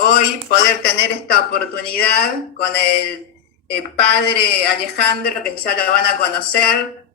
hoy poder tener esta oportunidad con el padre Alejandro, que ya lo van a conocer.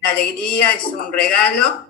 Una alegría, es un regalo.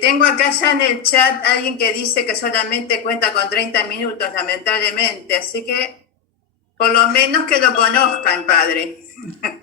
Tengo acá ya en el chat alguien que dice que solamente cuenta con 30 minutos, lamentablemente, así que por lo menos que lo conozcan, padre.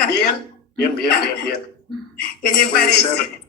Bien. ¿Qué te parece?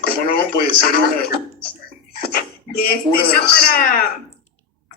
¿Cómo no? Puede ser una Yo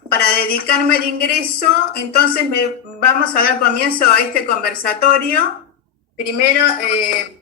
para dedicarme al ingreso, entonces vamos a dar comienzo a este conversatorio. Primero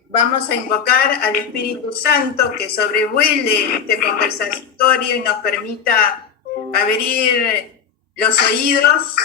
vamos a invocar al Espíritu Santo que sobrevuele este conversatorio y nos permita abrir los oídos,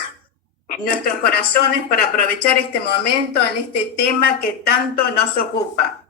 nuestros corazones para aprovechar este momento en este tema que tanto nos ocupa.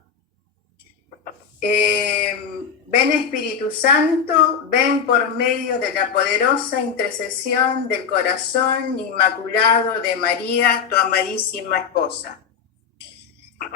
Ven Espíritu Santo, ven por medio de la poderosa intercesión del corazón inmaculado de María, tu amadísima esposa.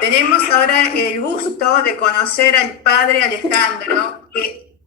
Tenemos ahora el gusto de conocer al padre Alejandro, que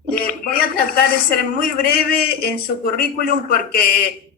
voy a tratar de ser muy breve en su currículum porque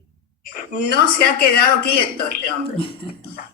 no se ha quedado quieto este hombre.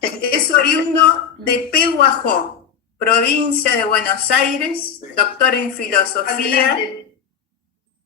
Es oriundo de Pehuajó, provincia de Buenos Aires, doctor en filosofía.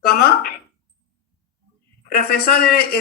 ¿Cómo?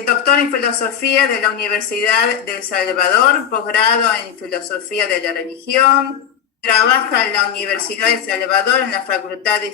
Doctor en filosofía de la Universidad de El Salvador, posgrado en filosofía de la religión. Trabaja en la Universidad de El Salvador en la Facultad de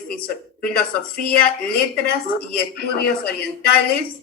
Filosofía, Letras y Estudios Orientales.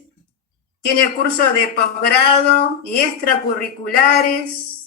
Tiene cursos de posgrado y extracurriculares,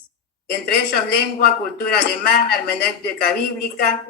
entre ellos lengua, cultura alemana, hermenéutica bíblica.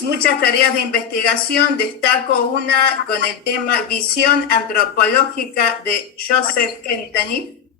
Muchas tareas de investigación, destaco una con el tema Visión Antropológica de Joseph Kentenich.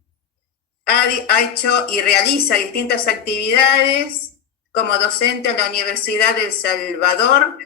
Ha hecho y realiza distintas actividades como docente en la Universidad de El Salvador,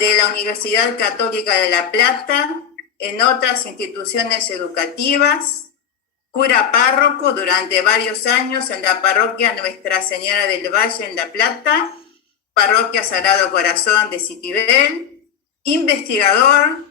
de la Universidad Católica de La Plata, en otras instituciones educativas, cura párroco durante varios años en la parroquia Nuestra Señora del Valle en La Plata, parroquia Sagrado Corazón de Citibel, investigador,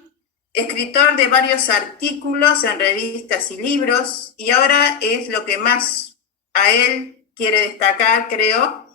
escritor de varios artículos en revistas y libros, y ahora es lo que más a él quiere destacar, creo.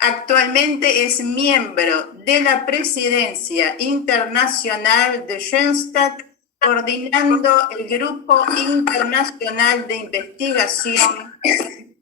Actualmente es miembro de la Presidencia Internacional de Schoenstatt, coordinando el Grupo Internacional de Investigación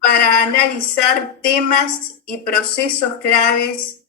para analizar temas y procesos claves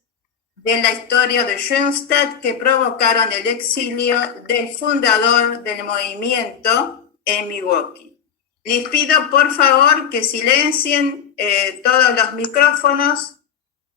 de la historia de Schoenstatt que provocaron el exilio del fundador del movimiento en Milwaukee. Les pido por favor que silencien todos los micrófonos,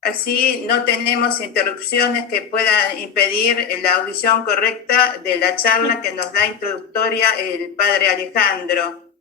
así no tenemos interrupciones que puedan impedir la audición correcta de la charla que nos da introductoria el padre Alejandro.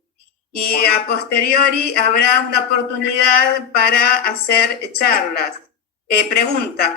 Y a posteriori habrá una oportunidad para hacer preguntas.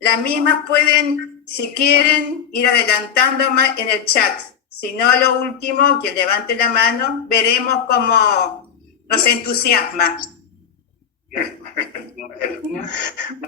Las mismas pueden, si quieren, ir adelantando en el chat. Si no, lo último, quien levante la mano, veremos cómo nos entusiasma.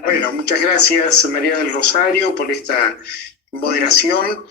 Bueno, muchas gracias María del Rosario por esta moderación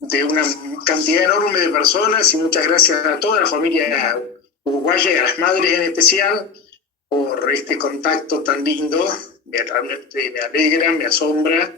de una cantidad enorme de personas y muchas gracias a toda la familia uruguaya y a las madres en especial por este contacto tan lindo. Realmente me alegra, me asombra.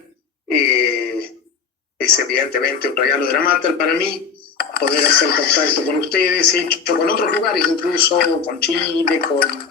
Es evidentemente un regalo de la Mater para mí poder hacer contacto con ustedes, hecho con otros lugares, incluso con Chile, con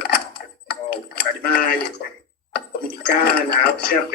Alemania, con Dominicana, o sea,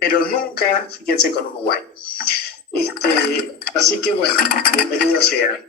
pero nunca, fíjense, con Uruguay. Así que bueno, bienvenido sea.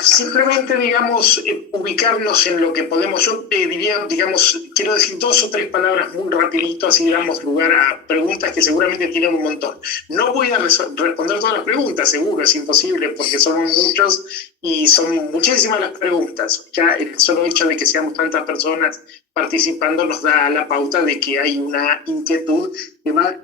Simplemente, digamos, ubicarnos en lo que podemos, yo diría, digamos, quiero decir 2 o 3 palabras muy rapidito, así damos lugar a preguntas que seguramente tienen un montón. No voy a responder todas las preguntas, seguro, es imposible, porque somos muchos y son muchísimas las preguntas. Ya el solo hecho de que seamos tantas personas participando nos da la pauta de que hay una inquietud que va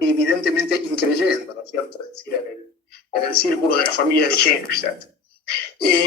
evidentemente increyendo, ¿no es cierto? Es decir, en el círculo de la familia de Schoenstatt.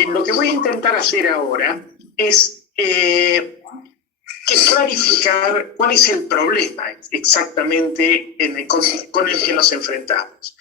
Lo que voy a intentar hacer ahora es clarificar cuál es el problema exactamente con el que nos enfrentamos.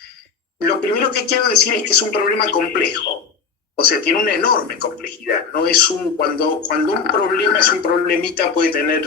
Lo primero que quiero decir es que es un problema complejo. O sea, tiene una enorme complejidad. No es cuando un problema es un problemita, puede tener...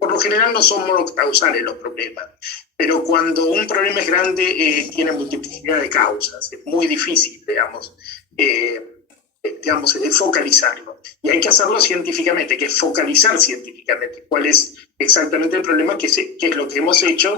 por lo general no son monocausales los problemas, pero cuando un problema es grande, tiene multiplicidad de causas. Es muy difícil, digamos, focalizarlo. Y hay que hacerlo científicamente, que es focalizar científicamente cuál es exactamente el problema, que es lo que hemos hecho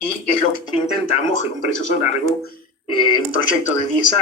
y es lo que intentamos en un proceso largo. Un proyecto de 3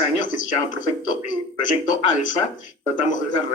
años, que se llama Proyecto Alfa, tratamos de dar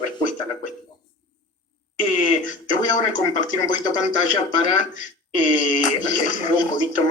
respuesta a la cuestión. Yo voy ahora a compartir un poquito pantalla para hacer un poquito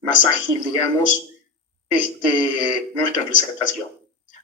más ágil, digamos, nuestra presentación.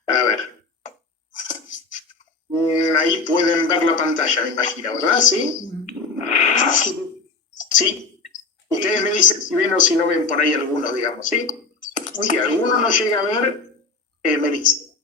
A ver. Ahí pueden ver la pantalla, me imagino, ¿verdad? ¿Sí? Sí. Ustedes me dicen si ven o si no ven por ahí algunos, digamos, ¿sí? Si alguno no llega a ver, me dice.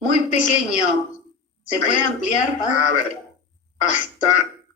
Muy pequeño. ¿Se puede ampliar, padre? A ver,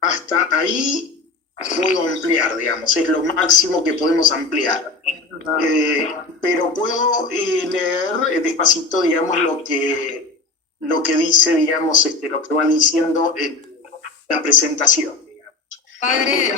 hasta ahí puedo ampliar, digamos, es lo máximo que podemos ampliar. Pero puedo leer despacito, digamos, lo que dice, digamos, lo que va diciendo en la presentación. Padre,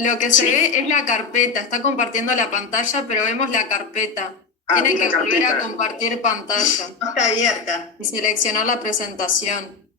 lo que se ve es la carpeta. Está compartiendo la pantalla, pero vemos la carpeta. Tiene que volver a compartir pantalla. No está abierta. Y seleccionar la presentación.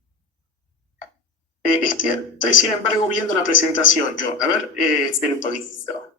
Estoy, sin embargo, viendo la presentación yo. A ver, espera un poquito.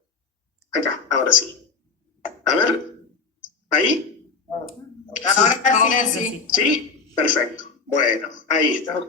Acá, ahora sí. A ver, ¿ahí? Ahora sí. ¿Sí? Perfecto. Bueno, ahí está.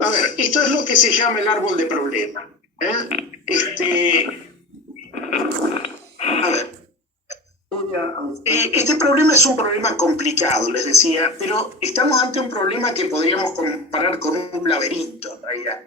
A ver, esto es lo que se llama el árbol de problemas. A ver. Este problema es un problema complicado, les decía, pero estamos ante un problema que podríamos comparar con un laberinto, en realidad.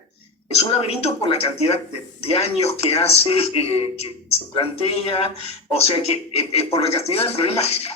Es un laberinto por la cantidad de años que hace, que se plantea, o sea que por la cantidad de problemas,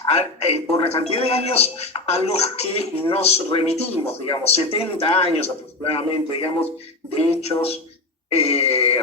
por la cantidad de años a los que nos remitimos, digamos, 70 años aproximadamente, digamos, de hechos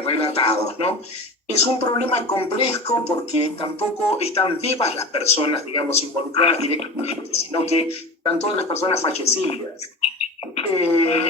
relatados, ¿no? Es un problema complejo porque tampoco están vivas las personas, digamos, involucradas directamente, sino que están todas las personas fallecidas.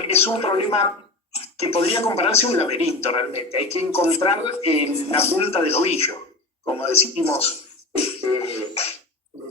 Es un problema que podría compararse a un laberinto realmente. Hay que encontrar la punta del ovillo, como decimos en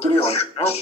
criollo, ¿no?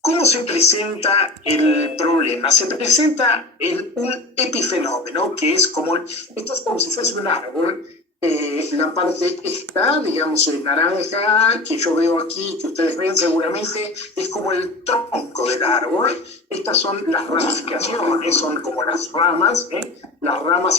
¿Cómo se presenta el problema? Se presenta en un epifenómeno, que es esto es como si fuese un árbol. La parte esta, digamos, en naranja, que yo veo aquí, que ustedes ven seguramente, es como el tronco del árbol. Estas son las ramificaciones, son como las ramas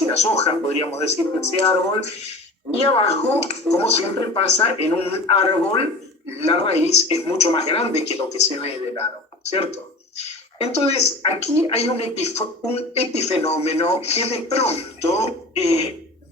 y las hojas, podríamos decir, de ese árbol. Y abajo, como siempre pasa en un árbol, la raíz es mucho más grande que lo que se ve del árbol, ¿cierto? Entonces, aquí hay un epifenómeno que de pronto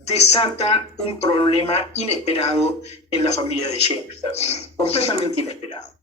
desata un problema inesperado en la familia de Shakespeare, completamente inesperado.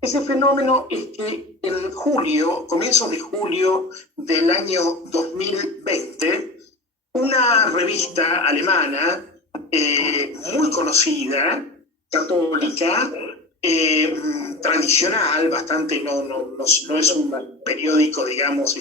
Ese fenómeno es que en comienzos de julio del año 2020, una revista alemana muy conocida, católica, tradicional, bastante, no es un periódico, digamos,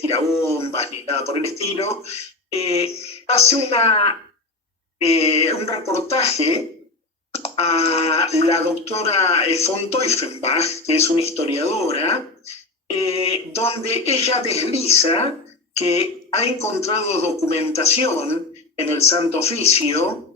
tirabombas ni nada por el estilo, hace un reportaje a la doctora von Teufenbach, que es una historiadora, donde ella desliza que ha encontrado documentación en el Santo Oficio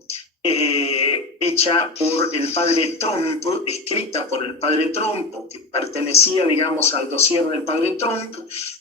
hecha por el padre Trump, escrita por el padre Trump, que pertenecía, digamos, al dossier del padre Trump,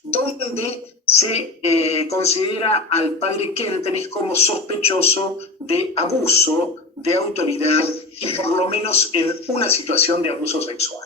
donde se considera al padre Kentenich como sospechoso de abuso de autoridad y por lo menos en una situación de abuso sexual.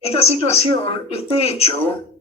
Esta situación, este hecho,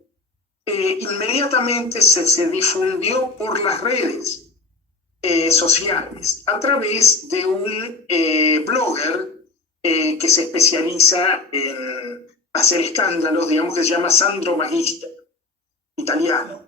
inmediatamente se difundió por las redes sociales a través de un blogger que se especializa en hacer escándalos, digamos, que se llama Sandro Magister, italiano.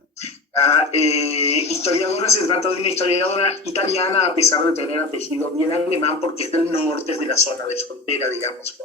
La historiadora se trata de una historiadora italiana, a pesar de tener apellido bien alemán, porque es del norte, es de la zona de frontera, digamos,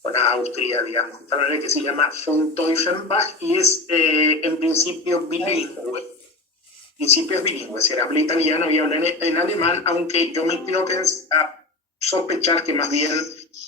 con Austria, digamos, que se llama von Teufenbach, y es en principio bilingüe. En principio es bilingüe, se habla italiano y habla en alemán, aunque yo me inclino a sospechar que más bien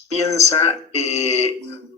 piensa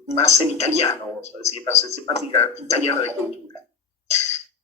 más en italiano, vamos a decir, más en temática italiana de cultura.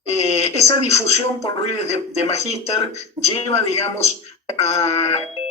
Esa difusión por redes de magíster lleva, digamos,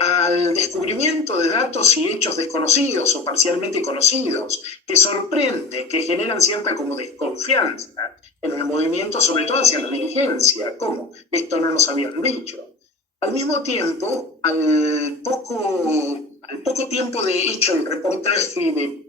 al descubrimiento de datos y hechos desconocidos o parcialmente conocidos, que sorprende, que generan cierta como desconfianza en el movimiento, sobre todo hacia la dirigencia. ¿Cómo? Esto no nos habían dicho. Al mismo tiempo, al poco tiempo de hecho el reportaje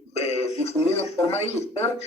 difundido por Magister,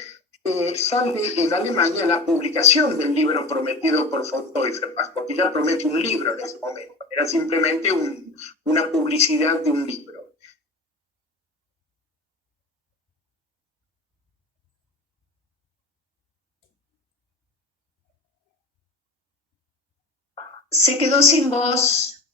sale en Alemania la publicación del libro prometido por von Teufenbach, porque ya promete un libro en ese momento, era simplemente una publicidad de un libro. Se quedó sin voz.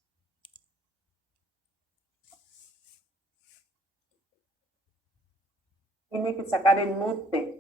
Tiene que sacar el mute.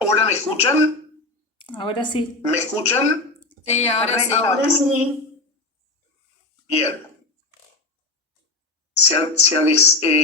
Hola, ¿me escuchan? Ahora sí. ¿Me escuchan? Sí, ahora sí. Ahora sí. Bien.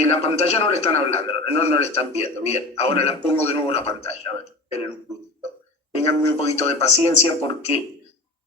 La pantalla no le están hablando, no le están viendo. Bien, ahora la pongo de nuevo la pantalla. A ver, esperen un poquito. Ténganme un poquito de paciencia porque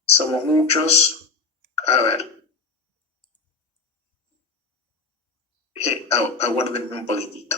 somos muchos. A ver. Aguárdenme un poquitito.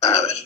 A ver.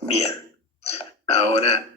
Bien. Ahora.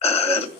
A ver.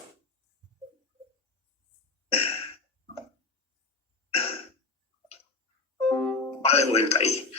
Va de vuelta ahí.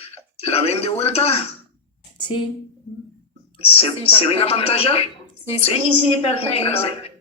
¿La ven de vuelta? Sí. ¿Se ve la pantalla? Sí, Sí,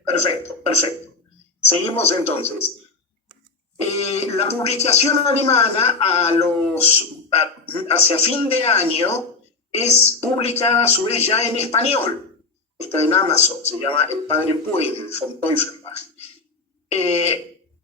perfecto. Perfecto. Seguimos entonces. La publicación alemana hacia fin de año es publicada a su vez ya en español. Está en Amazon, se llama El Padre Puede, de von Teufenbach.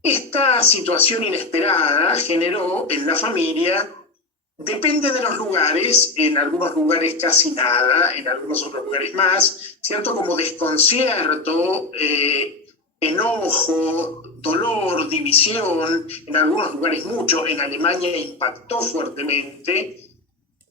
Esta situación inesperada generó en la familia, depende de los lugares, en algunos lugares casi nada, en algunos otros lugares más, cierto como desconcierto, enojo, dolor, división, en algunos lugares mucho, en Alemania impactó fuertemente,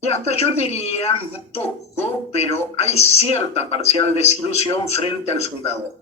y hasta yo diría un poco, pero hay cierta parcial desilusión frente al fundador.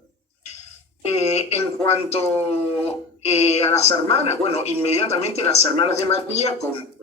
En cuanto a las hermanas, bueno, inmediatamente las hermanas de María, con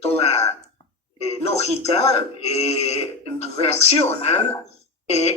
toda lógica, reaccionan,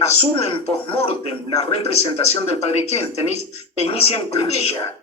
asumen post-mortem la representación del padre Kentenich e inician con ella,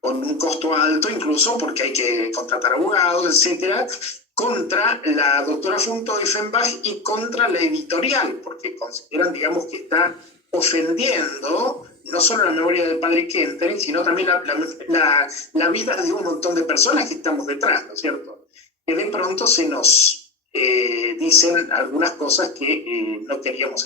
con un costo alto incluso porque hay que contratar abogados, etcétera, contra la doctora von Teufenbach y contra la editorial, porque consideran, digamos, que está ofendiendo no solo la memoria del padre Kentenich, sino también la vida de un montón de personas que estamos detrás, ¿no es cierto? Que de pronto se nos dicen algunas cosas que no queríamos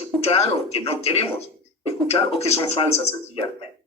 escuchar o que no queremos escuchar o que son falsas sencillamente.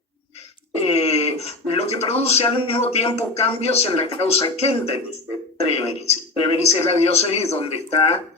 Lo que produce al mismo tiempo cambios en la causa Kentenich de Treveris. Treveris es la diócesis donde está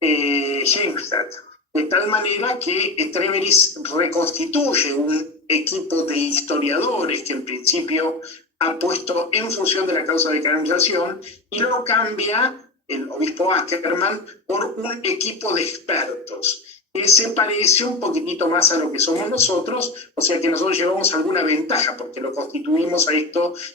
Helmstadt, de tal manera que Treveris reconstituye un equipo de historiadores que en principio ha puesto en función de la causa de canonización y lo cambia el obispo Ackermann por un equipo de expertos que se parece un poquitito más a lo que somos nosotros, o sea que nosotros llevamos alguna ventaja porque lo constituimos a esto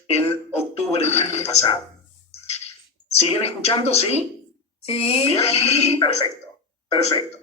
en octubre del año pasado. ¿Siguen escuchando? ¿Sí? Sí. ¿Bien? Perfecto.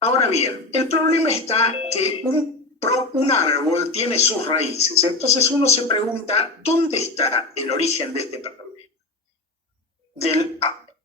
Ahora bien, el problema está que un árbol tiene sus raíces, entonces uno se pregunta, ¿dónde está el origen de este problema? del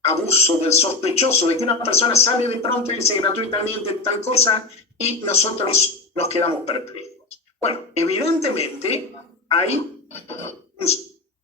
abuso, del sospechoso, de que una persona sale de pronto y dice gratuitamente tal cosa y nosotros nos quedamos perplejos. Bueno, evidentemente hay un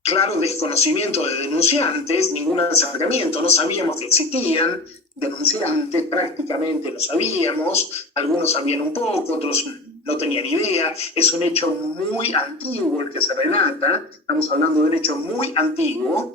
claro desconocimiento de denunciantes, ningún acercamiento, no sabíamos que existían denunciantes, prácticamente lo sabíamos, algunos sabían un poco, otros no tenían idea. Es un hecho muy antiguo el que se relata, estamos hablando de un hecho muy antiguo.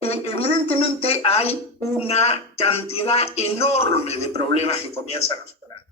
Evidentemente hay una cantidad enorme de problemas que comienzan a aflorar.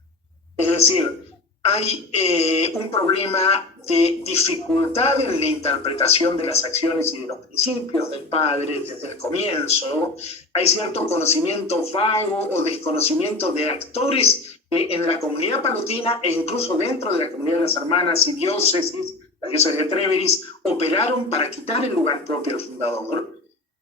Es decir, hay un problema de dificultad en la interpretación de las acciones y de los principios del padre desde el comienzo. Hay cierto conocimiento vago o desconocimiento de actores que en la comunidad palotina e incluso dentro de la comunidad de las hermanas y diócesis, la diócesis de Tréveris, operaron para quitar el lugar propio al fundador.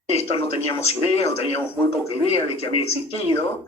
Esto no teníamos idea o teníamos muy poca idea de que había existido.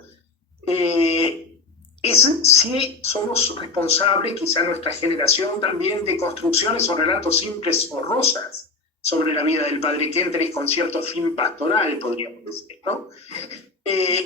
Sí somos responsables, quizá nuestra generación también, de construcciones o relatos simples o rosas sobre la vida del padre Kentenich con cierto fin pastoral, podríamos decir, ¿no?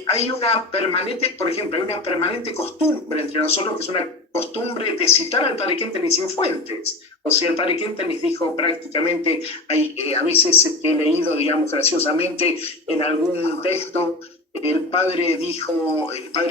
Hay una permanente, por ejemplo, hay una permanente costumbre entre nosotros, que es una costumbre de citar al padre Kentenich sin fuentes. O sea, el padre Kentenich dijo prácticamente, a veces he leído, digamos, graciosamente en algún texto, el padre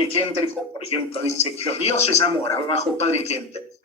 Kentenich, por ejemplo, dice que Dios es amor, abajo padre Kentenich.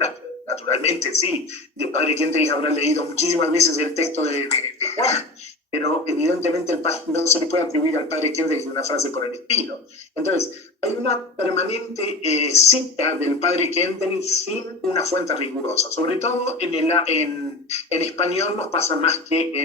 Naturalmente, sí, el padre Kentenich habrá leído muchísimas veces el texto de Juan, pero evidentemente no se le puede atribuir al padre Kentenich una frase por el estilo. Entonces, hay una permanente cita del padre Kentenich sin una fuente rigurosa. Sobre todo en español nos pasa más que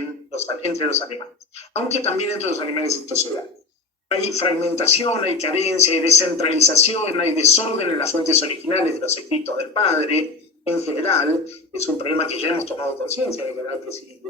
entre los alemanes, aunque también entre los alemanes en sociedad. Hay fragmentación, hay carencia, hay descentralización, hay desorden en las fuentes originales de los escritos del padre. En general, es un problema que ya hemos tomado conciencia de verdad, presidente.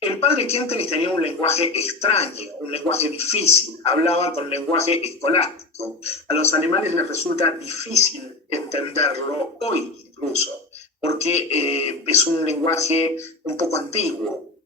El padre Kentenich tenía un lenguaje extraño, un lenguaje difícil, hablaba con lenguaje escolástico. A los alemanes les resulta difícil entenderlo hoy incluso, porque es un lenguaje un poco antiguo.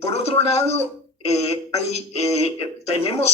Por otro lado,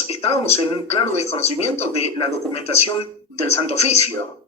estábamos en un claro desconocimiento de la documentación del Santo Oficio.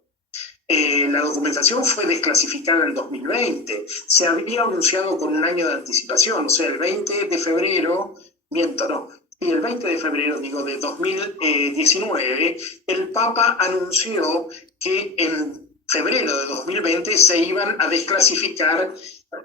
La documentación fue desclasificada en 2020. Se había anunciado con un año de anticipación, o sea, el 20 de febrero, el 20 de febrero, de 2019, el Papa anunció que en febrero de 2020 se iban a desclasificar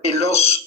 los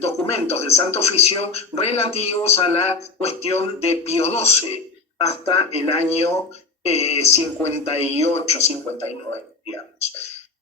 documentos del Santo Oficio relativos a la cuestión de Pío XII hasta el año 58, 59, digamos.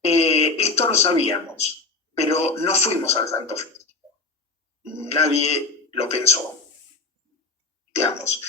Esto lo sabíamos, pero no fuimos al Santo Oficio. Nadie lo pensó, digamos.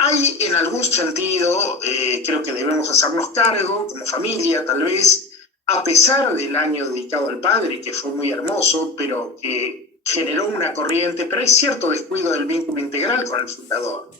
Hay en algún sentido, creo que debemos hacernos cargo, como familia tal vez, a pesar del año dedicado al padre, que fue muy hermoso, pero que generó una corriente, pero hay cierto descuido del vínculo integral con el fundador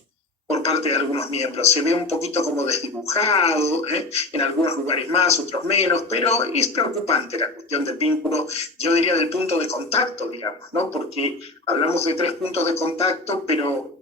por parte de algunos miembros. Se ve un poquito como desdibujado, en algunos lugares más, otros menos, pero es preocupante la cuestión del vínculo, yo diría del punto de contacto, digamos, ¿no? Porque hablamos de 3 puntos de contacto, pero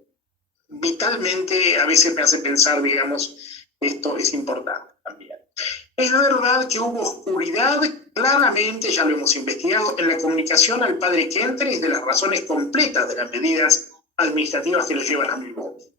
vitalmente a veces me hace pensar, digamos, esto es importante también. Es verdad que hubo oscuridad, claramente, ya lo hemos investigado, en la comunicación al padre Kentenich de las razones completas de las medidas administrativas que lo llevan a Milwaukee.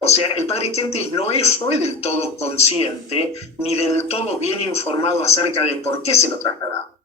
O sea, el padre Kentenich no fue del todo consciente ni del todo bien informado acerca de por qué se lo trasladaba.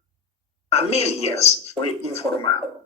A medias fue informado.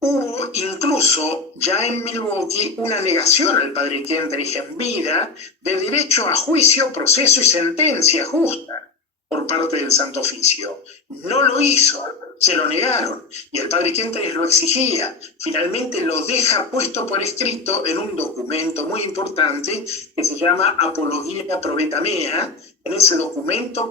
Hubo incluso ya en Milwaukee una negación al padre Kentenich en vida de derecho a juicio, proceso y sentencia justa por parte del Santo Oficio. No lo hizo, se lo negaron y el padre Kentenich lo exigía. Finalmente lo deja puesto por escrito en un documento muy importante que se llama Apologia Probeta Mea. En ese documento,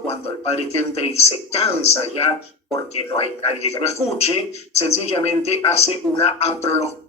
cuando el padre Kentenich se cansa ya porque no hay nadie que lo escuche, sencillamente hace una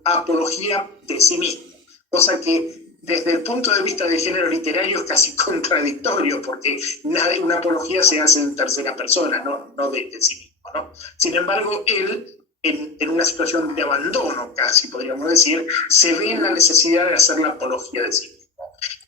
apología de sí mismo, cosa que desde el punto de vista de género literario es casi contradictorio, porque una apología se hace en tercera persona, no de sí mismo, ¿no? Sin embargo, él en una situación de abandono, casi podríamos decir, se ve en la necesidad de hacer la apología de sí mismo.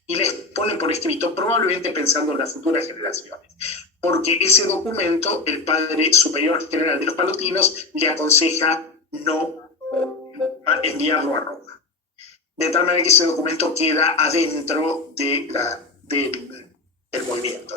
Y les pone por escrito, probablemente pensando en las futuras generaciones, porque ese documento, el padre superior general de los palotinos le aconseja no enviarlo a Roma. De tal manera que ese documento queda adentro del movimiento,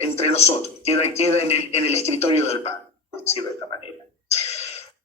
entre nosotros, queda en el escritorio del padre, por decirlo de esta manera.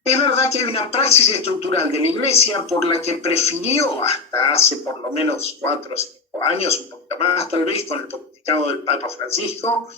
Es verdad que hay una praxis estructural de la Iglesia por la que prefirió hasta hace por lo menos 4 o 5 años, un poquito más tal vez, con el pontificado del Papa Francisco,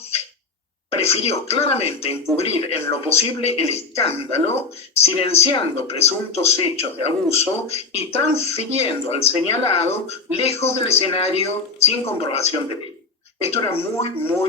prefirió claramente encubrir en lo posible el escándalo, silenciando presuntos hechos de abuso y transfiriendo al señalado lejos del escenario sin comprobación de ley. Esto era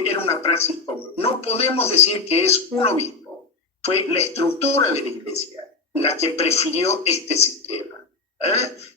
era una praxis común. No podemos decir que es un obispo, fue la estructura de la Iglesia la que prefirió este sistema.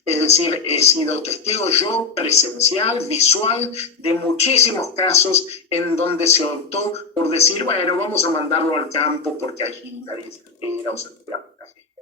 Es decir, he sido testigo yo presencial, visual, de muchísimos casos en donde se optó por decir, bueno, vamos a mandarlo al campo porque allí nadie se entera o se entera mucha gente.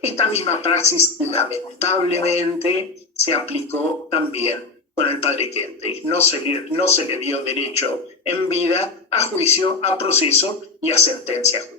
Esta misma praxis, lamentablemente, se aplicó también con el padre Kentenich. No se le dio derecho en vida a juicio, a proceso y a sentencia justa.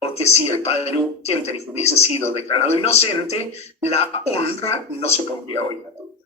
Porque si el padre Kentenich hubiese sido declarado inocente, la honra no se pondría hoy a duda.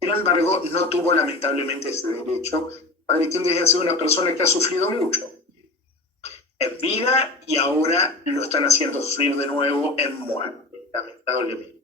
Sin embargo, no tuvo lamentablemente ese derecho. El padre Kentenich ha sido una persona que ha sufrido mucho en vida y ahora lo están haciendo sufrir de nuevo en muerte, lamentablemente.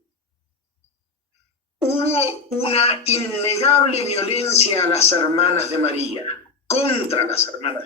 Hubo una innegable violencia a las hermanas de María, contra las hermanas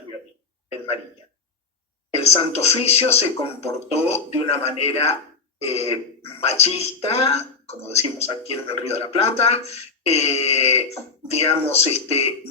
de María. El Santo Oficio se comportó de una manera machista, como decimos aquí en el Río de la Plata,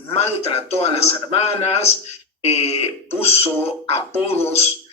maltrató a las hermanas, puso apodos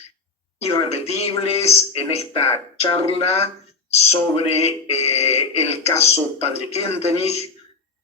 irrepetibles en esta charla sobre el caso Padre Kentenich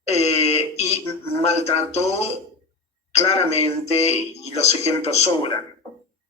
y maltrató claramente, y los ejemplos sobran,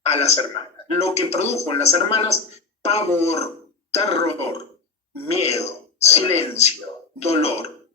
a las hermanas, lo que produjo en las hermanas pavor, terror, miedo, silencio, dolor.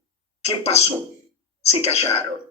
¿Qué pasó? Se callaron.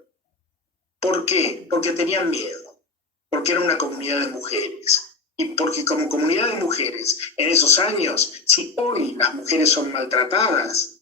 ¿Por qué? Porque tenían miedo, porque era una comunidad de mujeres y porque como comunidad de mujeres en esos años, si hoy las mujeres son maltratadas,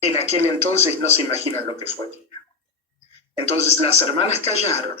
en aquel entonces no se imaginan lo que fue. Entonces las hermanas callaron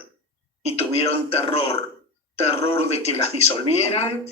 y tuvieron terror de que las disolvieran,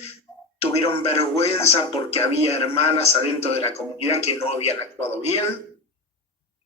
tuvieron vergüenza porque había hermanas adentro de la comunidad que no habían actuado bien.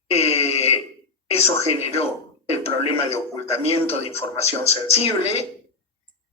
Eso generó el problema de ocultamiento de información sensible,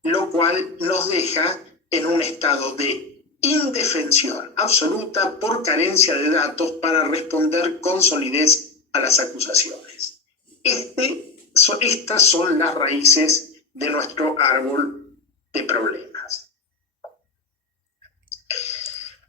lo cual nos deja en un estado de indefensión absoluta por carencia de datos para responder con solidez a las acusaciones. Estas son las raíces de nuestro árbol de problemas.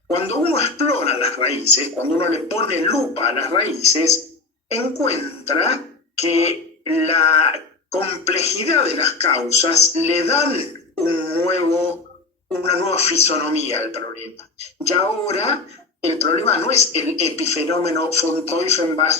Cuando uno explora las raíces, cuando uno le pone lupa a las raíces, encuentra que la complejidad de las causas le dan una nueva fisonomía al problema. Y ahora el problema no es el epifenómeno. Von Teufenbach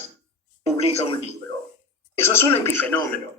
publica un libro. Eso es un epifenómeno.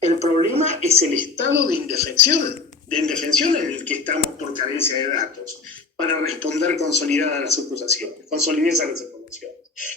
El problema es el estado de indefensión en el que estamos por carencia de datos para responder con solidez a las acusaciones.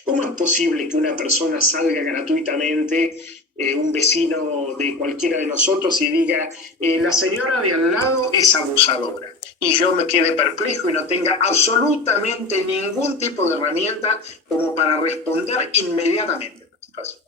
¿Cómo es posible que una persona salga gratuitamente, un vecino de cualquiera de nosotros, y diga, la señora de al lado es abusadora, y yo me quede perplejo y no tenga absolutamente ningún tipo de herramienta como para responder inmediatamente a la situación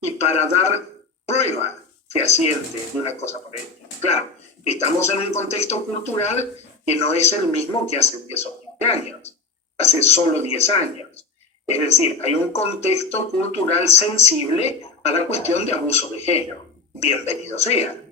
y para dar prueba fehaciente de una cosa por ejemplo? Claro, estamos en un contexto cultural que no es el mismo que hace 10 o 20 años, hace solo 10 años. Es decir, hay un contexto cultural sensible a la cuestión de abuso de género. Bienvenido sea,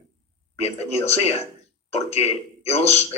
porque Dios,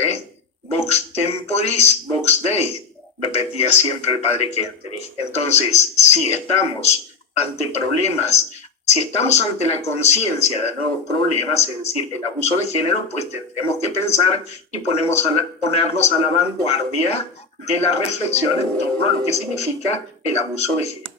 vox temporis, vox Dei, repetía siempre el padre Kentenich. Entonces, si estamos ante problemas Si estamos ante la conciencia de nuevos problemas, es decir, el abuso de género, pues tendremos que pensar y ponernos a la vanguardia de la reflexión en torno a lo que significa el abuso de género.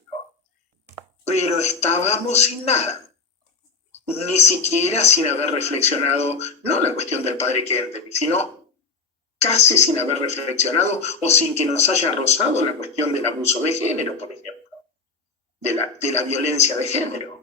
Pero estábamos sin nada. Ni siquiera sin haber reflexionado, no la cuestión del padre Kentenich, sino casi sin haber reflexionado o sin que nos haya rozado la cuestión del abuso de género, por ejemplo, de la violencia de género.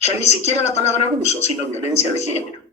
Ya ni siquiera la palabra abuso, sino violencia de género.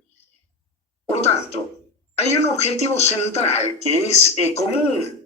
Por tanto, hay un objetivo central que es común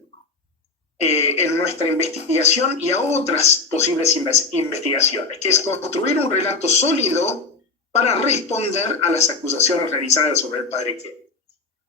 en nuestra investigación y a otras posibles investigaciones, que es construir un relato sólido para responder a las acusaciones realizadas sobre el padre Kentenich.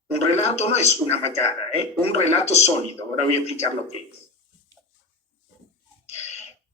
Un relato no es una macana, un relato sólido. Ahora voy a explicar lo que es.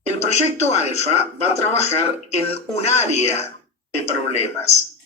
El proyecto Alfa va a trabajar en un área de problemas.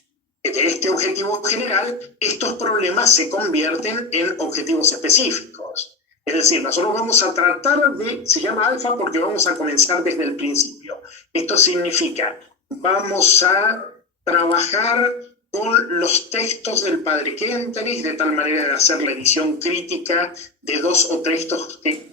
De este objetivo general, estos problemas se convierten en objetivos específicos. Es decir, nosotros vamos a tratar de, se llama Alfa porque vamos a comenzar desde el principio. Esto significa, vamos a trabajar con los textos del padre Kentenich, de tal manera de hacer la edición crítica de dos o tres textos que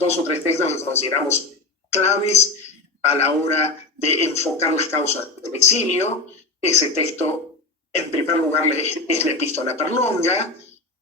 consideramos claves a la hora de enfocar las causas del exilio. Ese texto, en primer lugar, es la Epístola Perlonga,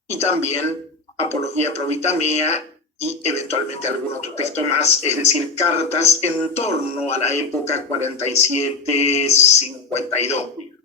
y también Apología Pro Vita Mea, y eventualmente algún otro texto más, es decir, cartas en torno a la época 47-52,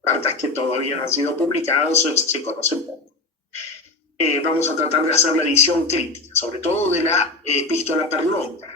cartas que todavía no han sido publicadas o se conocen poco. Vamos a tratar de hacer la edición crítica, sobre todo de la Epístola Perlonga.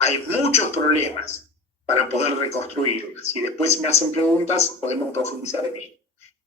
Hay muchos problemas para poder reconstruirla. Si después me hacen preguntas, podemos profundizar en ello.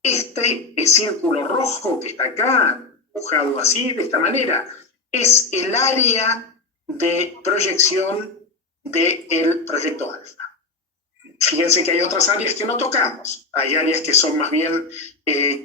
Este círculo rojo que está acá, dibujado así, de esta manera, es el área de proyección del proyecto Alfa. Fíjense que hay otras áreas que no tocamos. Hay áreas que son más bien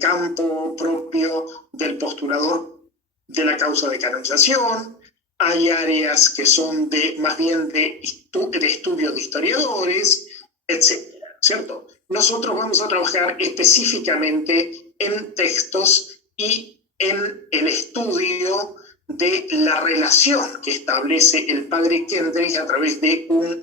campo propio del postulador de la causa de canonización. Hay áreas que son más bien de estudio de historiadores, etcétera, ¿cierto? Nosotros vamos a trabajar específicamente en textos y en el estudio de la relación que establece el padre Kentenich a través de un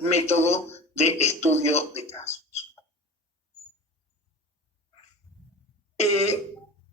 método de estudio de casos.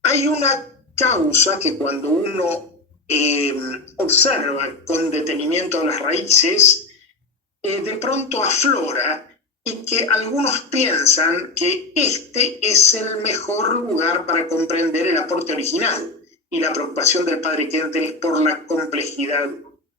Hay una causa que cuando uno observa con detenimiento las raíces, de pronto aflora, y que algunos piensan que este es el mejor lugar para comprender el aporte original y la preocupación del padre Kentenich por la complejidad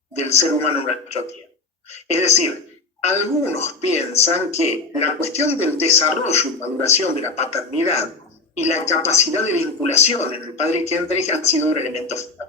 del ser humano en nuestro tiempo. Es decir, algunos piensan que la cuestión del desarrollo y maduración de la paternidad y la capacidad de vinculación en el padre Kentenich han sido un elemento fundamental.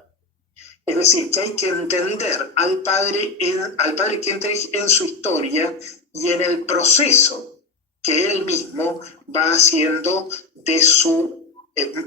Es decir, que hay que entender al padre Kentenich en su historia y en el proceso que él mismo va haciendo de su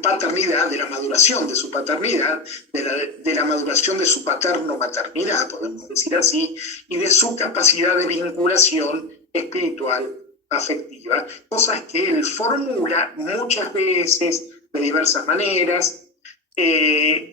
paternidad, de la maduración de su paternidad, de la maduración de su paterno-maternidad, podemos decir así, y de su capacidad de vinculación espiritual, afectiva, cosas que él formula muchas veces de diversas maneras,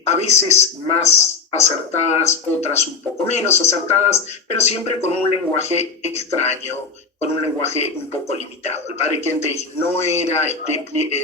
a veces más acertadas, otras un poco menos acertadas, pero siempre con un lenguaje extraño, con un lenguaje un poco limitado. El padre Kentenich no era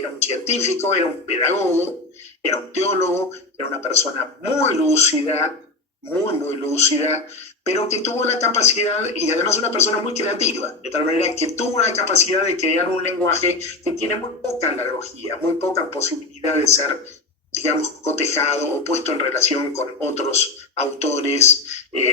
un científico, era un pedagogo, era un teólogo, era una persona muy lúcida, muy lúcida, pero que tuvo la capacidad, y además una persona muy creativa, de tal manera que tuvo la capacidad de crear un lenguaje que tiene muy poca analogía, muy poca posibilidad de ser, digamos, cotejado o puesto en relación con otros autores,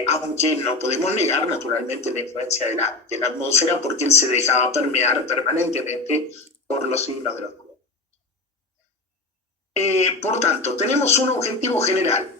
aunque no podemos negar naturalmente la influencia de la atmósfera, porque él se dejaba permear permanentemente por los signos de los tiempos. Por tanto, tenemos un objetivo general: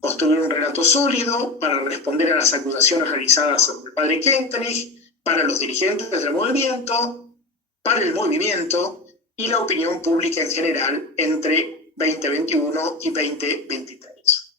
construir un relato sólido para responder a las acusaciones realizadas sobre el padre Kentenich, para los dirigentes del movimiento, para el movimiento y la opinión pública en general entre 2021 y 2023.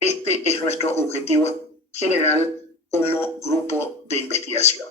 Este es nuestro objetivo general como grupo de investigación.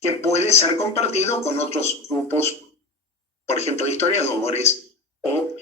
que puede ser compartido con otros grupos, por ejemplo, de historiadores o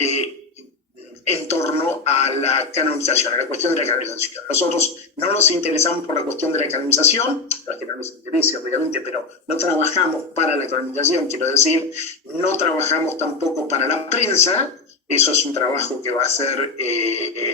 en torno a la canonización, a la cuestión de la canonización. Nosotros no nos interesamos por la cuestión de la canonización, no es que no nos interese, obviamente, pero no trabajamos para la canonización, quiero decir, no trabajamos tampoco para la prensa. Eso es un trabajo que va a hacer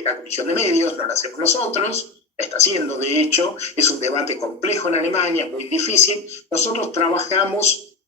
la Comisión de Medios, no lo hacemos nosotros, está haciendo, de hecho, es un debate complejo en Alemania, muy difícil. Nosotros trabajamos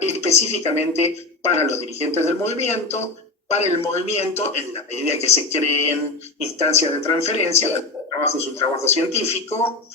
específicamente para los dirigentes del movimiento, para el movimiento, en la medida que se creen instancias de transferencia, el trabajo es un trabajo científico,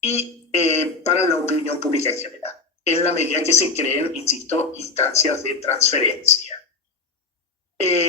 y para la opinión pública en general, en la medida que se creen, insisto, instancias de transferencia.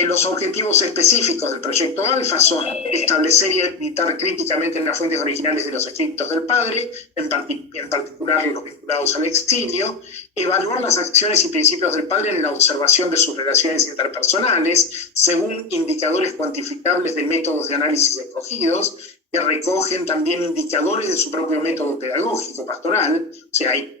Los objetivos específicos del proyecto Alfa son establecer y editar críticamente las fuentes originales de los escritos del padre, en particular los vinculados al exilio, evaluar las acciones y principios del padre en la observación de sus relaciones interpersonales, según indicadores cuantificables de métodos de análisis escogidos, que recogen también indicadores de su propio método pedagógico pastoral, o sea, hay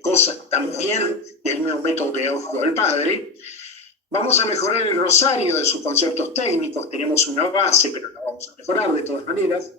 cosas también del mismo método pedagógico del padre. Vamos a mejorar el rosario de sus conceptos técnicos, tenemos una base, pero la vamos a mejorar de todas maneras.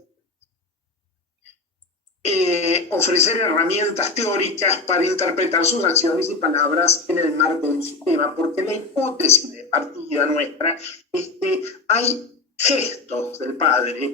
Ofrecer herramientas teóricas para interpretar sus acciones y palabras en el marco de un sistema, porque la hipótesis de partida nuestra es que hay gestos del padre,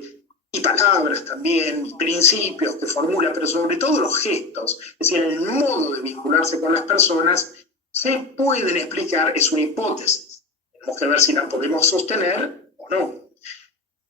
y palabras también, y principios que formula, pero sobre todo los gestos, es decir, el modo de vincularse con las personas, se pueden explicar, es una hipótesis, tenemos que ver si la podemos sostener o no.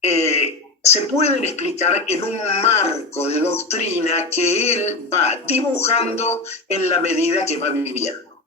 Se pueden explicar en un marco de doctrina que él va dibujando en la medida que va viviendo.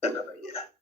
En la medida.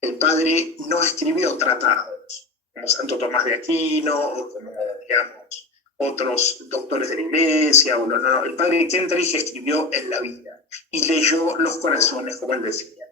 El padre no escribió tratados, como Santo Tomás de Aquino, o como, digamos, otros doctores de la Iglesia, o no, el padre Kentrich escribió en la vida y leyó los corazones, como él decía.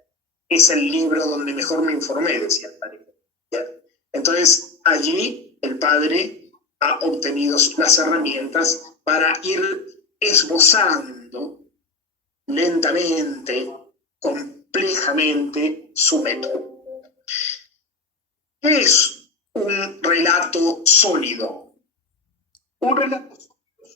Es el libro donde mejor me informé, decía el padre. Entonces, allí el padre ha obtenido las herramientas para ir esbozando lentamente, complejamente, su método. ¿Qué es un relato sólido? Un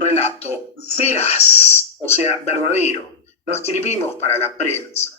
relato veraz, o sea, verdadero. No escribimos para la prensa.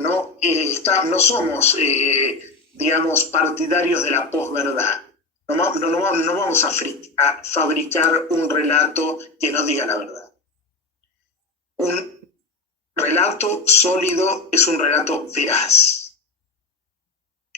No somos, digamos, partidarios de la posverdad. No vamos a fabricar un relato que no diga la verdad. Un relato sólido es un relato veraz.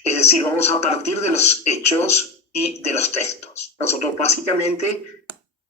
Es decir, vamos a partir de los hechos y de los textos. Nosotros básicamente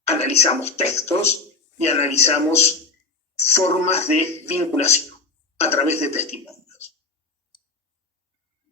analizamos textos y analizamos formas de vinculación a través de testimonios.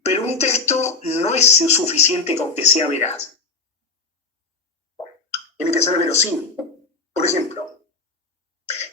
Pero un texto no es suficiente con que sea veraz. Tiene que ser verosímil. Por ejemplo,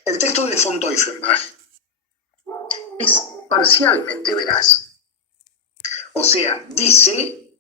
el texto de von Teufenbach es parcialmente veraz. O sea, dice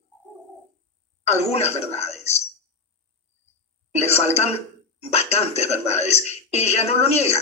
algunas verdades. Le faltan bastantes verdades. Ella no lo niega.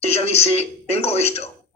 Ella dice, tengo esto,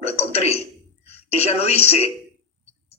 lo encontré. Ella no dice,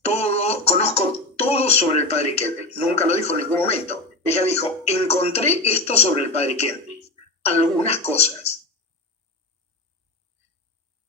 conozco todo sobre el padre Kendrick. Nunca lo dijo en ningún momento. Ella dijo, encontré esto sobre el padre Kendrick. Algunas cosas.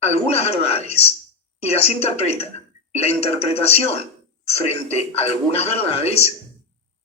Algunas verdades. Y las interpreta. La interpretación frente a algunas verdades,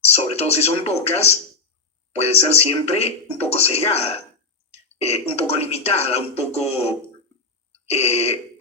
sobre todo si son pocas, puede ser siempre un poco sesgada, un poco limitada, un poco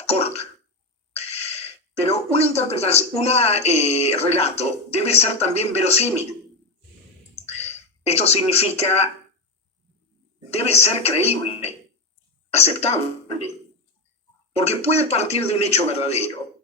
corta. Pero una interpretación, relato debe ser también verosímil. Esto significa, debe ser creíble, aceptable, porque puede partir de un hecho verdadero.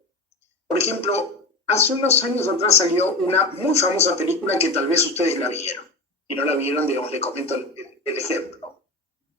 Por ejemplo, hace unos años atrás salió una muy famosa película que tal vez ustedes la vieron. Si no la vieron, digamos, les comento el ejemplo.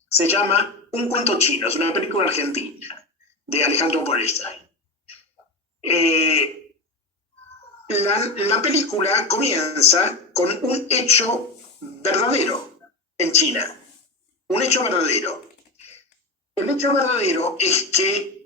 Se llama Un cuento chino, es una película argentina de Alejandro Borenstein. La película comienza con un hecho verdadero en China. Un hecho verdadero. El hecho verdadero es que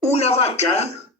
una vaca,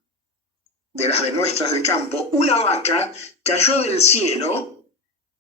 de las de nuestras del campo, una vaca cayó del cielo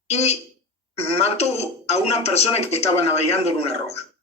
y mató a una persona que estaba navegando en una roca.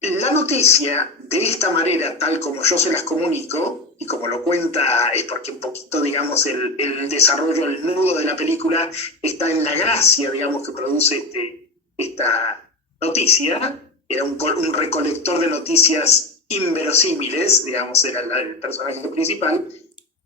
La noticia, de esta manera, tal como yo se las comunico, y como lo cuenta, es porque un poquito, digamos, el desarrollo, el nudo de la película está en la gracia, digamos, que produce esta noticia. Era un recolector de noticias inverosímiles, digamos, era el personaje principal.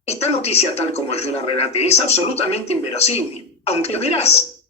Esta noticia, tal como yo la relaté, es absolutamente inverosímil, aunque es veraz.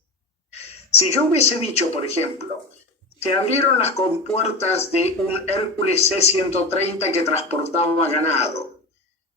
Si yo hubiese dicho, por ejemplo, se abrieron las compuertas de un Hércules C-130 que transportaba ganado,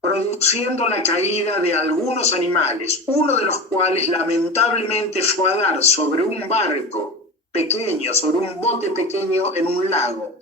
produciendo la caída de algunos animales, uno de los cuales lamentablemente fue a dar sobre un barco pequeño, sobre un bote pequeño en un lago,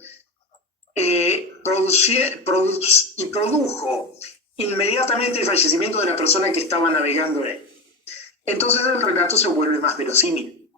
y produjo inmediatamente el fallecimiento de la persona que estaba navegando en él. Entonces el relato se vuelve más verosímil.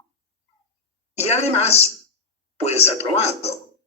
Y además puede ser probado,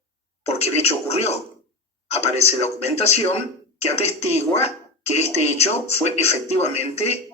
porque el hecho ocurrió. Aparece documentación que atestigua que este hecho fue efectivamente,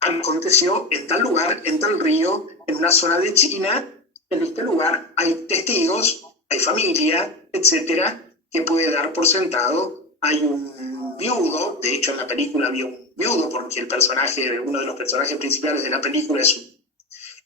aconteció en tal lugar, en tal río, en una zona de China. En este lugar hay testigos, hay familia, etcétera, que puede dar por sentado. Hay un viudo, de hecho en la película había un viudo, porque el personaje, uno de los personajes principales de la película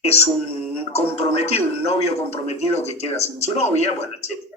es un comprometido, un novio comprometido que queda sin su novia, bueno, etcétera.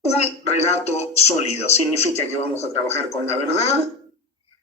Un relato sólido significa que vamos a trabajar con la verdad,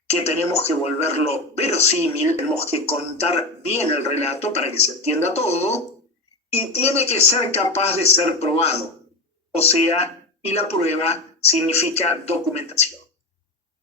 que tenemos que volverlo verosímil, tenemos que contar bien el relato para que se entienda todo, y tiene que ser capaz de ser probado. O sea, y la prueba significa documentación.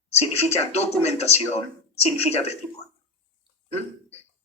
Significa documentación, significa testimonio.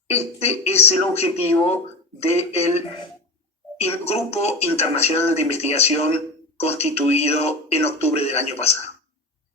Este es el objetivo del Grupo Internacional de Investigación constituido en octubre del año pasado.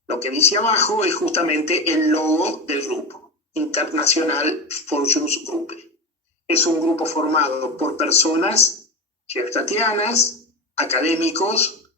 Lo que dice abajo es justamente el logo del grupo, International Fortunes Group. Es un grupo formado por personas geostatianas, académicos,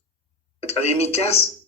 académicas,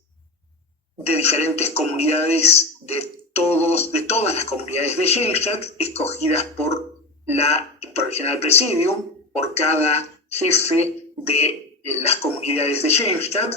de diferentes comunidades, de todas las comunidades de Schoenstatt, escogidas por el General Presidium, por cada jefe de las comunidades de Schoenstatt.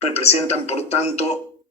Representan, por tanto,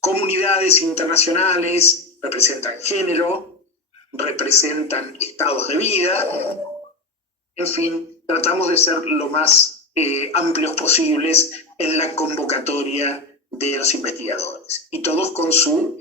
comunidades internacionales, representan género, representan estados de vida, en fin, tratamos de ser lo más amplios posibles en la convocatoria de los investigadores, y todos con su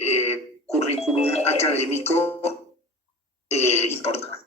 currículum académico importante.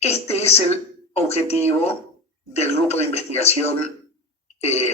Este es el objetivo del grupo de investigación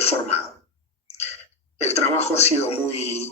formado. El trabajo ha sido muy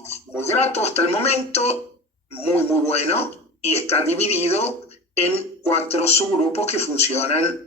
grato hasta el momento, muy bueno, y está dividido en 4 subgrupos que funcionan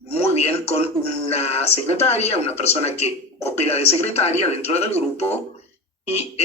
muy bien, con una secretaria, una persona que opera de secretaria dentro del grupo, y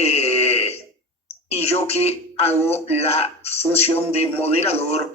yo que hago la función de moderador,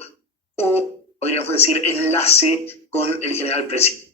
o podríamos decir enlace con el General Presidium.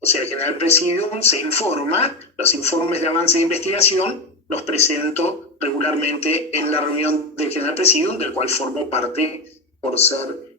O sea, el General Presidium se informa, los informes de avance de investigación los presento regularmente en la reunión del General Presidium, del cual formo parte por ser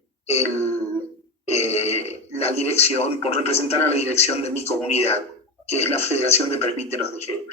la dirección, por representar a la dirección de mi comunidad, que es la Federación de Presbíteros de Chile.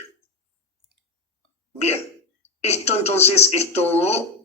Bien, esto entonces es todo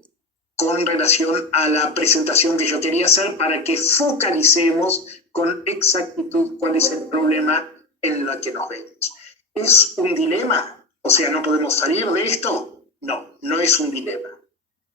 con relación a la presentación que yo quería hacer, para que focalicemos con exactitud cuál es el problema en el que nos vemos. ¿Es un dilema? O sea, ¿no podemos salir de esto? No, no es un dilema.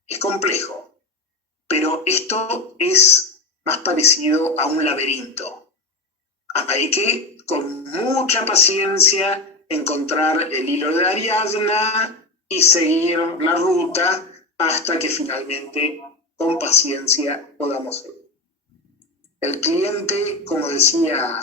Es complejo, pero esto es más parecido a un laberinto. Hay que, con mucha paciencia, encontrar el hilo de Ariadna y seguir la ruta hasta que finalmente, con paciencia, podamos seguir. El cliente, como decía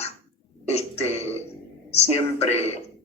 siempre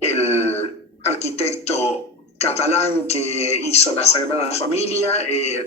el arquitecto catalán que hizo la Sagrada Familia,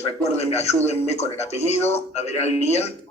recuérdenme, ayúdenme con el apellido, a ver, alguien,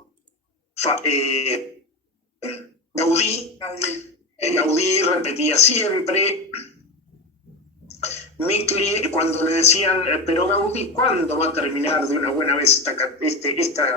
Gaudí. Gaudí repetía siempre. Micli, cuando le decían, pero Gaudí, ¿cuándo va a terminar de una buena vez esta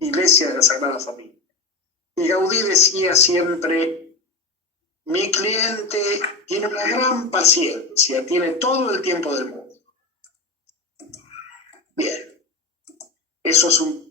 iglesia de la Sagrada Familia? Y Gaudí decía siempre, mi cliente tiene una gran paciencia, tiene todo el tiempo del mundo. Bien,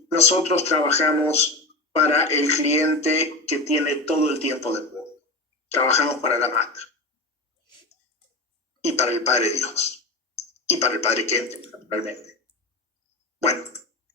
nosotros trabajamos para el cliente que tiene todo el tiempo del mundo. Trabajamos para la Madre. Y para el Padre Dios. Y para el Padre Kente, naturalmente. Bueno,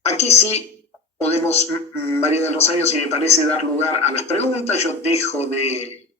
aquí sí podemos, María del Rosario, si me parece, dar lugar a las preguntas. Yo dejo de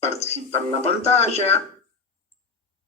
participar en la pantalla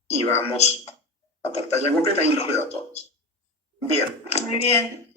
y vamos a pantalla completa y los veo a todos. Bien. Muy bien.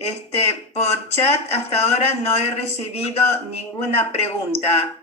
Por chat hasta ahora no he recibido ninguna pregunta.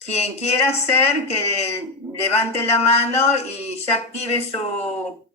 Quien quiera hacer, que levante la mano y ya active su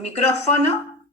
micrófono.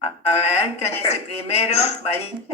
A ver, ¿quién es el primero? Marín.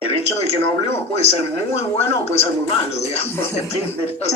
El hecho de que no hablemos puede ser muy bueno o puede ser muy malo, digamos, depende de los...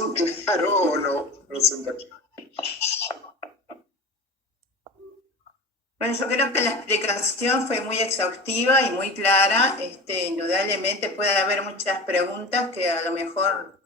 Muy claro o no. Bueno, yo creo que la explicación fue muy exhaustiva y muy clara. Indudablemente puede haber muchas preguntas que a lo mejor...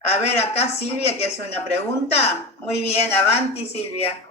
A ver, acá Silvia que hace una pregunta. Muy bien, avanti Silvia.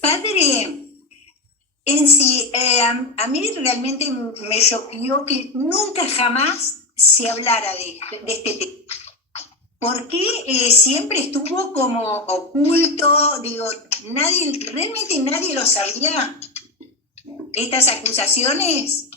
Padre, en sí, a mí realmente me choqueó que nunca jamás se hablara de este tema. Porque siempre estuvo como oculto, digo, realmente nadie lo sabía. Estas acusaciones,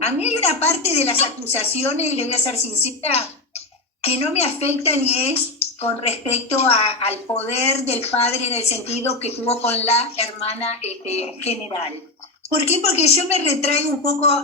a mí hay una parte de las acusaciones, le voy a ser sincera, que no me afecta ni es con respecto al poder del padre en el sentido que tuvo con la hermana general. ¿Por qué? Porque yo me retraigo un poco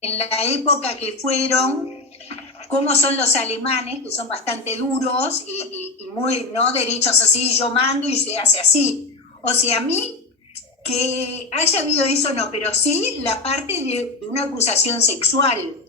en la época que fueron, cómo son los alemanes, que son bastante duros y muy, ¿no? Derechos así, yo mando y se hace así. O sea, a mí, que haya habido eso no, pero sí la parte de una acusación sexual.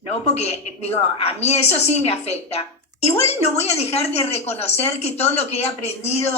¿No? Porque, digo, a mí eso sí me afecta. Igual no voy a dejar de reconocer que todo lo que he aprendido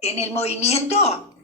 en el movimiento,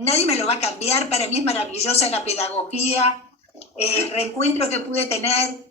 nadie me lo va a cambiar. Para mí es maravillosa la pedagogía, el reencuentro que pude tener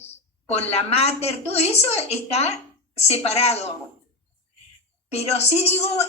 con la mater, todo eso está separado. Pero sí digo,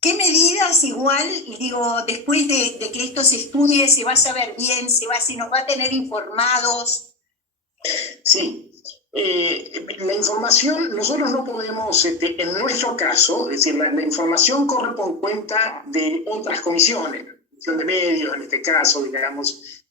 ¿qué medidas igual, digo, después de que esto se estudie, se va a saber bien, se nos va a tener informados? Sí, la información, nosotros no podemos, en nuestro caso, es decir, la información corre por cuenta de otras comisiones, la Comisión de Medios en este caso, digamos,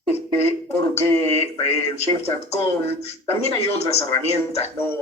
porque James.com, también hay otras herramientas, ¿no?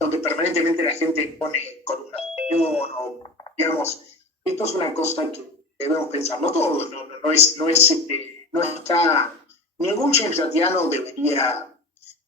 Donde permanentemente la gente pone columnas de opinión, o, digamos, esto es una cosa que debemos pensarlo todos, no está... Ningún Jameslatiano debería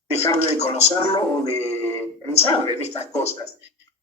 dejar de conocerlo o de pensar en estas cosas.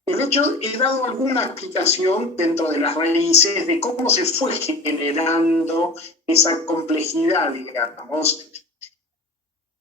El hecho, he dado alguna explicación dentro de las raíces de cómo se fue generando esa complejidad, digamos,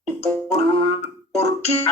y por qué ha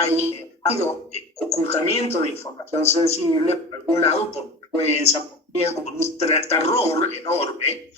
habido ocultamiento de información sensible, por algún lado, por vergüenza, por miedo, por un terror enorme,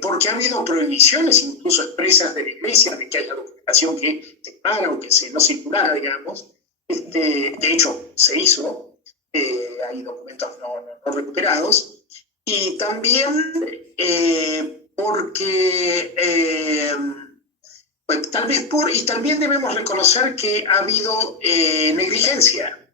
porque ha habido prohibiciones incluso expresas de la Iglesia de que haya documentación que separa o que no circulara, digamos. De hecho, se hizo, hay documentos no recuperados, y también porque pues, también debemos reconocer que ha habido negligencia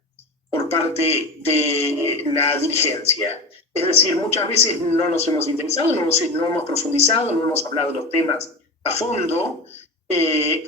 por parte de la dirigencia. Es decir, muchas veces no nos hemos interesado, no hemos profundizado, no hemos hablado de los temas a fondo,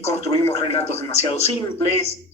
construimos relatos demasiado simples,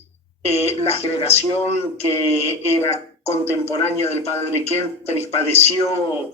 la generación que era contemporánea del padre Kentenich padeció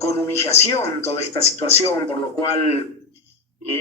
con humillación toda esta situación, por lo cual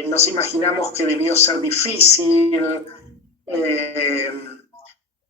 nos imaginamos que debió ser difícil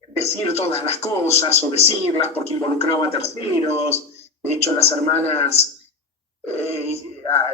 decir todas las cosas o decirlas porque involucraba a terceros. De hecho, las hermanas,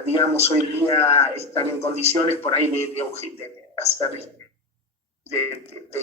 digamos, hoy día están en condiciones por ahí de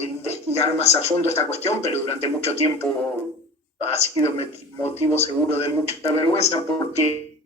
investigar más a fondo esta cuestión, pero durante mucho tiempo ha sido motivo seguro de mucha vergüenza porque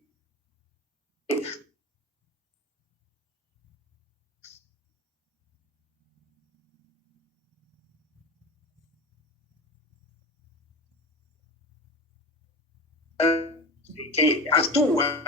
que actúa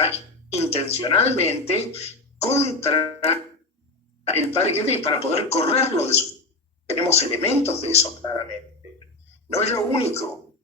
intencionalmente contra el padre Kentenich para poder correrlo de su... Tenemos elementos de eso claramente. No es lo único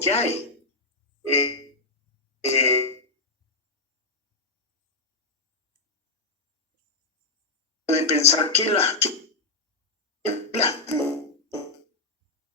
que hay. De pensar que las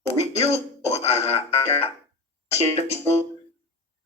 movió a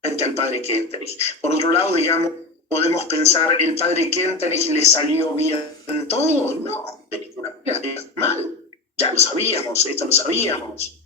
frente al padre Kentenich. Por otro lado, digamos, podemos pensar, ¿el padre Kentenich le salió bien todo? No, de ninguna manera, mal. Ya lo sabíamos, esto lo sabíamos.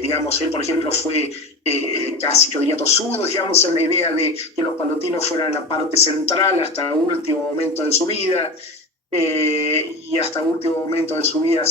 Digamos, él, por ejemplo, fue casi, yo diría, tosudo, digamos, en la idea de que los palotinos fueran la parte central hasta el último momento de su vida, y hasta el último momento de su vida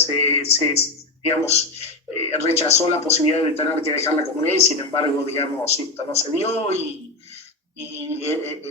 rechazó la posibilidad de tener que dejar la comunidad y, sin embargo, digamos, esto no se dio y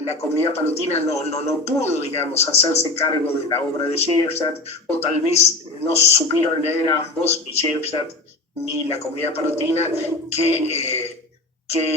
la comunidad palotina no pudo, digamos, hacerse cargo de la obra de Sherstatt, o tal vez no supieron leer a ambos, ni Sherstatt ni la comunidad palotina, que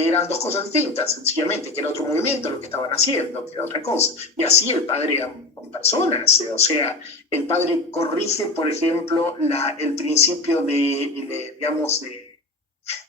eran dos cosas distintas, sencillamente, que era otro movimiento lo que estaban haciendo, que era otra cosa. Y así el padre con personas, o sea, el padre corrige, por ejemplo, el principio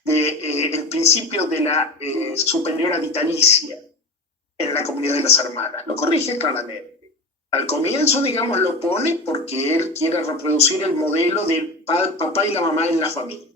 el principio de la superiora vitalicia en la comunidad de las hermanas. Lo corrige claramente. Al comienzo, digamos, lo pone porque él quiere reproducir el modelo del papá y la mamá en la familia.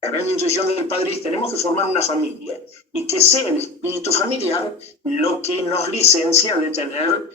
La gran intuición del padre es: tenemos que formar una familia y que sea el espíritu familiar lo que nos licencia de tener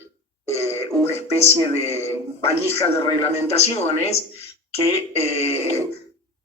una especie de valija de reglamentaciones que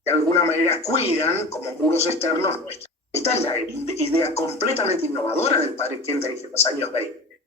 de alguna manera cuidan como muros externos nuestros. Esta es la idea completamente innovadora del padre Kentenich en los años 20,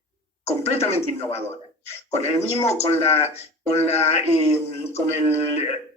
completamente innovadora. Con el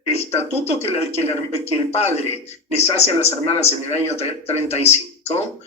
estatuto que el padre les hace a las hermanas en el año 35,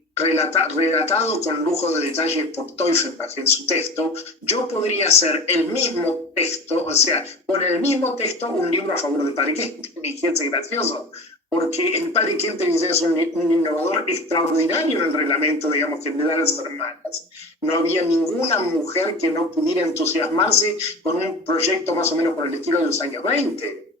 relatado con lujo de detalles por Teufelsbach en su texto, yo podría hacer el mismo texto, o sea, con el mismo texto, un libro a favor del padre Kentenich. Es gracioso, porque el padre Kentenich es un innovador extraordinario en el reglamento, digamos, que le da a las hermanas. No había ninguna mujer que no pudiera entusiasmarse con un proyecto más o menos por el estilo de los años 20.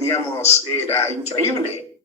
Digamos, era increíble.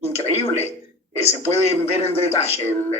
Se puede ver en detalle el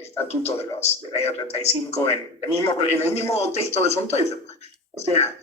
estatuto del año 35 en el mismo texto de von Teufelsbach. O sea,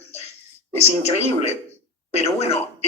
es increíble. Pero bueno,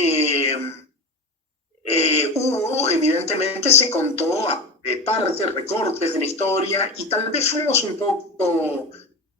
evidentemente se contó partes, recortes de la historia, y tal vez fuimos un poco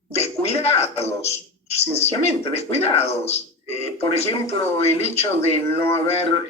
descuidados, sencillamente descuidados. Por ejemplo, el hecho de no haber,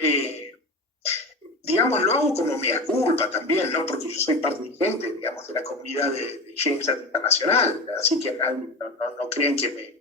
digamos, lo hago como mea culpa también, ¿no? Porque yo soy participante, digamos, de la comunidad de Sherstatt Internacional, así que no crean que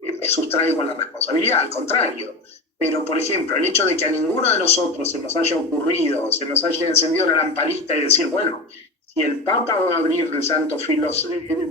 me sustraigo a la responsabilidad, al contrario. Pero, por ejemplo, el hecho de que a ninguno de nosotros se nos haya ocurrido, se nos haya encendido la lamparita y decir, bueno, si el Papa va a abrir el Santo Oficio,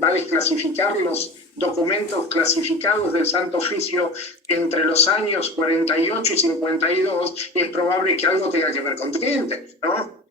va a desclasificar los documentos clasificados del Santo Oficio entre los años 48 y 52, es probable que algo tenga que ver con Kentenich, ¿no?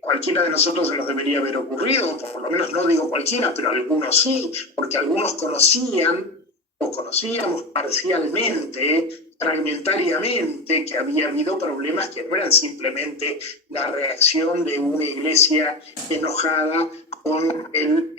Cualquiera de nosotros se nos debería haber ocurrido, por lo menos no digo cualquiera, pero algunos sí, porque algunos conocíamos parcialmente, fragmentariamente, que había habido problemas que no eran simplemente la reacción de una iglesia enojada con el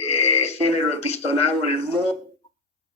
género epistolado, el modo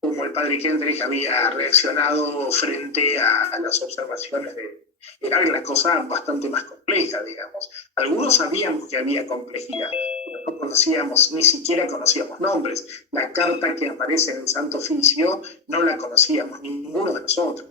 cómo el padre Kendrick había reaccionado frente a las observaciones de... Era una cosa bastante más compleja, digamos. Algunos sabíamos que había complejidad, pero no conocíamos, ni siquiera conocíamos nombres. La carta que aparece en el Santo Oficio no la conocíamos ninguno de nosotros.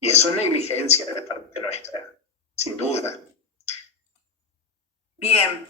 Y eso es negligencia de parte nuestra, sin duda. Bien.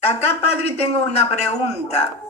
Acá, padre, tengo una pregunta.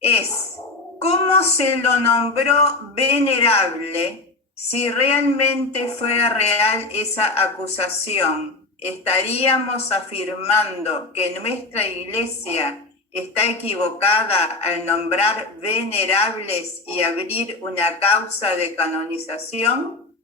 Es, ¿cómo se lo nombró venerable si realmente fuera real esa acusación? ¿Estaríamos afirmando que nuestra iglesia está equivocada al nombrar venerables y abrir una causa de canonización?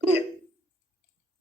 Bien.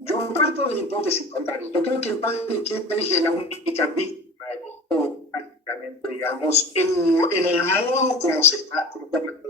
Yo parto de la hipótesis contraria. Yo creo que el padre Kendrick es la única víctima de esto, prácticamente, digamos, en el modo como se está reproduciendo.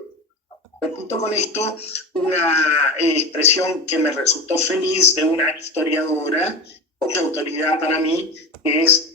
Repito con esto una expresión que me resultó feliz de una historiadora, con mucha autoridad para mí, que es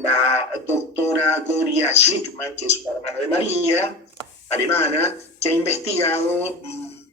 la doctora Gloria Schlickman, que es una hermana de María, alemana, que ha investigado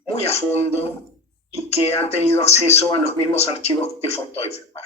muy a fondo y que ha tenido acceso a los mismos archivos que von Teufelbach.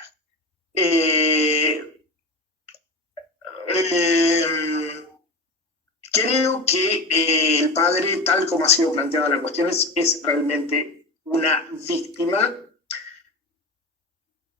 Creo que el padre, tal como ha sido planteada la cuestión, es realmente una víctima.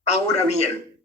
Ahora bien,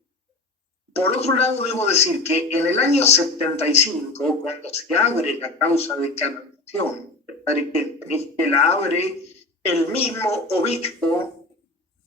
por otro lado, debo decir que en el año 75, cuando se abre la causa de canonización, el padre que la abre el mismo obispo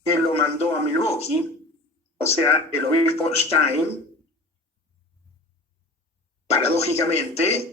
que lo mandó a Milwaukee, o sea, el obispo Stein, paradójicamente,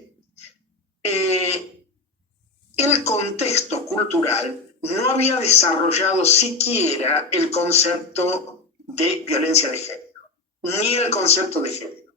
el contexto cultural no había desarrollado siquiera el concepto de violencia de género, ni el concepto de género.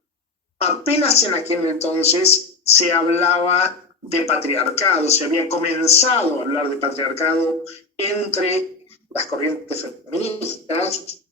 Apenas en aquel entonces se hablaba de patriarcado, se había comenzado a hablar de patriarcado entre las corrientes feministas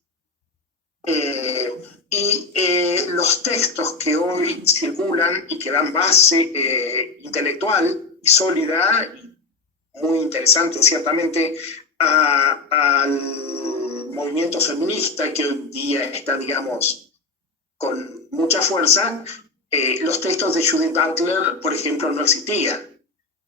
y los textos que hoy circulan y que dan base intelectual y sólida, muy interesante ciertamente, al movimiento feminista que hoy día está, digamos, con mucha fuerza. Los textos de Judith Butler, por ejemplo, no existían,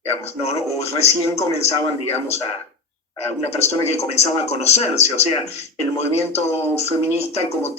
digamos, o recién comenzaban, digamos, a una persona que comenzaba a conocerse. O sea, el movimiento feminista, como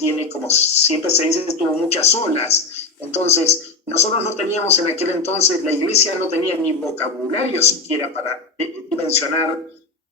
siempre se dice, tuvo muchas olas. Entonces, nosotros no teníamos en aquel entonces, la iglesia no tenía ni vocabulario siquiera para mencionar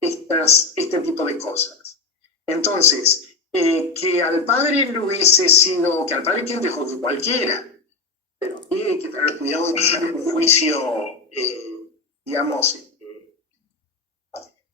este tipo de cosas. Entonces, que al padre le hubiese sido, que al padre quien dejó que cualquiera, pero hay que tener cuidado de hacer un juicio, digamos,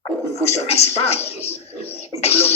un juicio anticipado. Es lo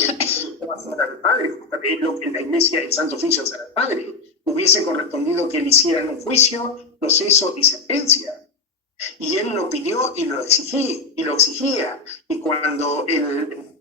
que va a hacer al padre, es lo que la iglesia, el Santo Oficio hace al padre. Hubiese correspondido que le hicieran un juicio, proceso y sentencia. Y él lo pidió y lo exigía. Y cuando el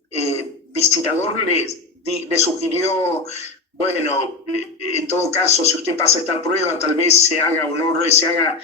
visitador le sugirió, bueno, en todo caso, si usted pasa esta prueba, tal vez se haga honor, sea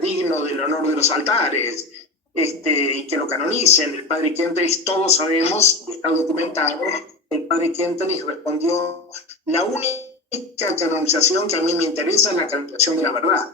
digno del honor de los altares, y que lo canonicen. El padre Kentenich, todos sabemos, está documentado, el padre Kentenich respondió: la única canonización que a mí me interesa es la canonización de la verdad.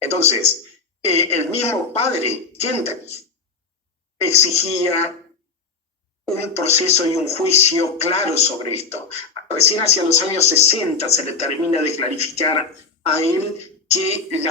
Entonces, el mismo padre Kentenich exigía un proceso y un juicio claro sobre esto. Recién hacia los años 60 se le termina de clarificar a él que el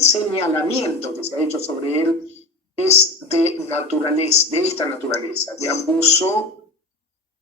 señalamiento que se ha hecho sobre él es de esta naturaleza, de abuso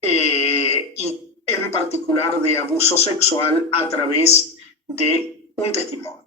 y en particular de abuso sexual a través de un testimonio.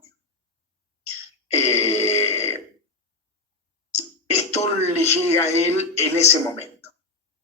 Esto le llega a él en ese momento,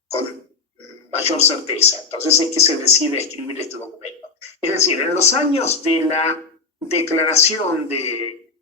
con mayor certeza. Entonces es que se decide escribir este documento. Es decir, en los años de la declaración del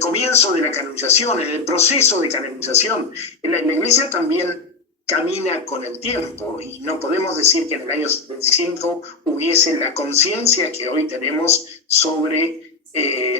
comienzo de la canonización, en el proceso de canonización, la Iglesia también camina con el tiempo y no podemos decir que en el año 75 hubiese la conciencia que hoy tenemos sobre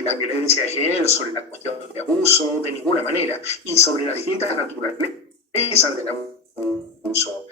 la violencia de género, sobre la cuestión de abuso, de ninguna manera, y sobre las distintas naturalezas del abuso.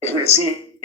Es decir,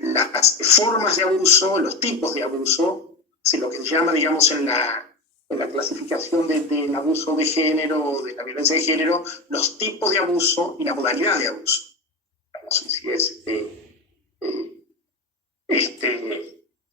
las formas de abuso, los tipos de abuso, lo que se llama, digamos, en la clasificación del abuso de género, de la violencia de género, los tipos de abuso y la modalidad de abuso. No sé si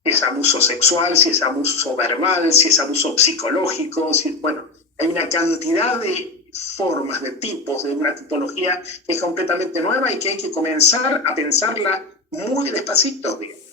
es abuso sexual, si es abuso verbal, si es abuso psicológico, bueno, hay una cantidad de formas, de tipos, de una tipología que es completamente nueva y que hay que comenzar a pensarla muy despacito, digamos.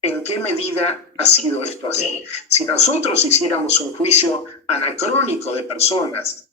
¿En qué medida ha sido esto así? Si nosotros hiciéramos un juicio anacrónico de personas,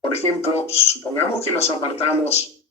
por ejemplo, supongamos que nos apartamos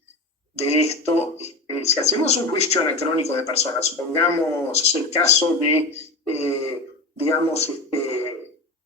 de esto, si hacemos un juicio anacrónico de personas, supongamos el caso de,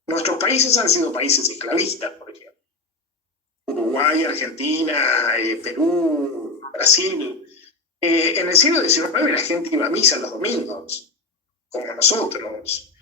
nuestros países han sido países esclavistas, por ejemplo. Uruguay, Argentina, Perú, Brasil. En el siglo XIX la gente iba a misa los domingos, como nosotros.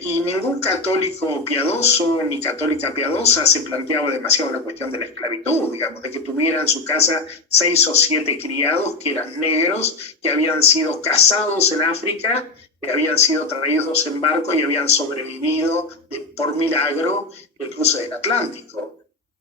Y ningún católico piadoso ni católica piadosa se planteaba demasiado la cuestión de la esclavitud, digamos, de que tuviera en su casa 6 o 7 criados que eran negros, que habían sido cazados en África, que habían sido traídos en barco y habían sobrevivido por milagro el cruce del Atlántico.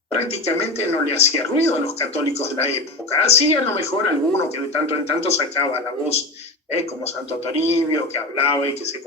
Prácticamente no le hacía ruido a los católicos de la época. Así a lo mejor alguno que de tanto en tanto sacaba la voz, como Santo Toribio, que hablaba y que se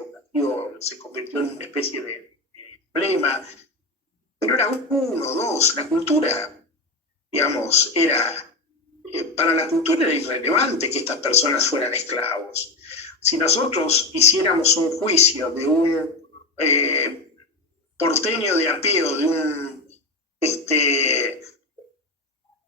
convirtió en una especie de emblema. Pero era uno, dos. La cultura, digamos, para la cultura era irrelevante que estas personas fueran esclavos. Si nosotros hiciéramos un juicio de un porteño de a pie o de un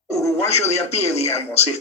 uruguayo de a pie, digamos, en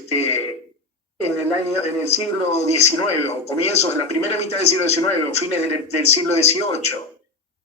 el siglo XIX, o comienzos de la primera mitad del siglo XIX, o fines del siglo XVIII,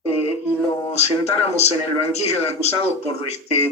y lo sentáramos en el banquillo de acusados por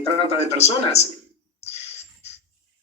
trata de personas,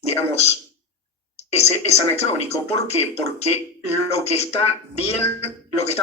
digamos, es anacrónico. ¿Por qué? Porque lo que está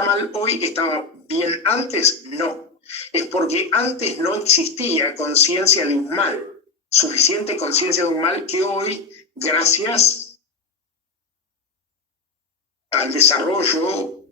mal hoy estaba bien antes, no. Es porque antes no existía conciencia de un mal, suficiente conciencia de un mal que hoy, gracias al desarrollo,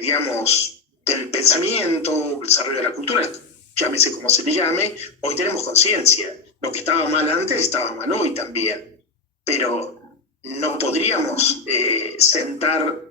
digamos, del pensamiento, el desarrollo de la cultura, llámese como se le llame, hoy tenemos conciencia. Lo que estaba mal antes estaba mal hoy también, pero no podríamos sentar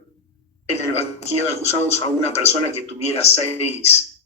en el banquillo de acusados a una persona que tuviera 6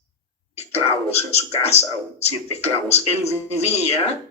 esclavos en su casa o 7 esclavos. Él vivía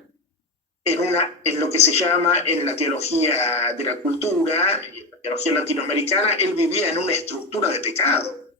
en lo que se llama en la teología de la cultura, en la teología latinoamericana, él vivía en una estructura de pecado.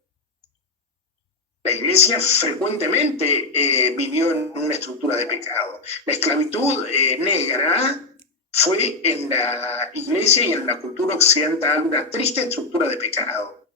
La Iglesia frecuentemente vivió en una estructura de pecado. La esclavitud negra fue en la Iglesia y en la cultura occidental una triste estructura de pecado.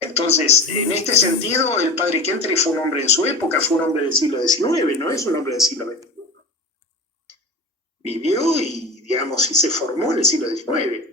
Entonces, en este sentido, el padre Kentrich fue un hombre de su época, fue un hombre del siglo XIX, no es un hombre del siglo XXI. Vivió y, digamos, y se formó en el siglo XIX.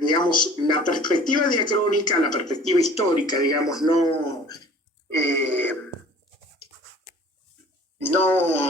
Digamos, la perspectiva diacrónica, la perspectiva histórica, digamos, no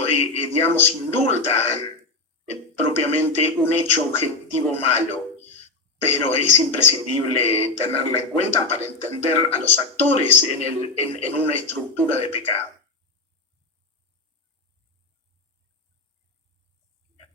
digamos, indultan propiamente un hecho objetivo malo, pero es imprescindible tenerla en cuenta para entender a los actores en una estructura de pecado.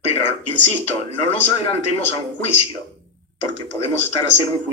Pero, insisto, no nos adelantemos a un juicio, porque podemos estar haciendo un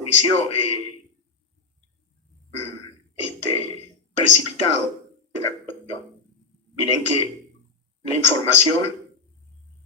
juicio precipitado de la cuestión. Miren que la información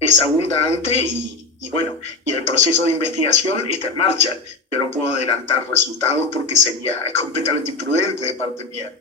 es abundante y bueno, y el proceso de investigación está en marcha. Yo no puedo adelantar resultados porque sería completamente imprudente de parte mía.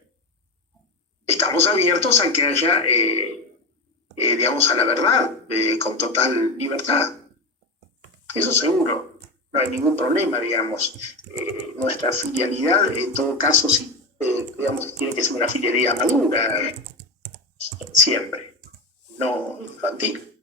Estamos abiertos a que haya, digamos, a la verdad, con total libertad. Eso seguro. no hay ningún problema, digamos. Nuestra filialidad, en todo caso, sí, digamos, tiene que ser una filialidad madura, siempre, no infantil.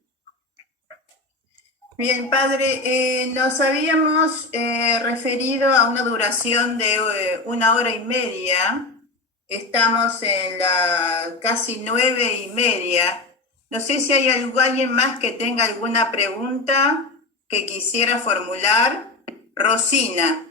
Bien, padre, nos habíamos referido a una duración de 1 hora y media. Estamos en la casi 9:30. No sé si hay alguien más que tenga alguna pregunta que quisiera formular. Rosina,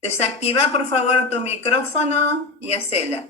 desactiva por favor tu micrófono y hacela.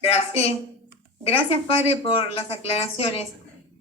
Gracias. Sí, gracias padre por las aclaraciones.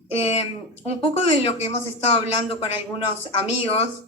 Un poco de lo que hemos estado hablando con algunos amigos,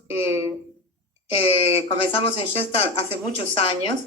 comenzamos en Shesta hace muchos años,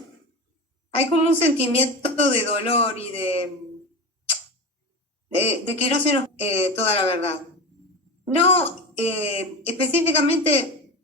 hay como un sentimiento de dolor y de que no se nos toda la verdad. No, específicamente,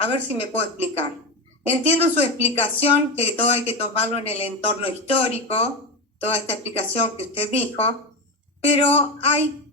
a ver si me puedo explicar. Entiendo su explicación, que todo hay que tomarlo en el entorno histórico, toda esta explicación que usted dijo, pero hay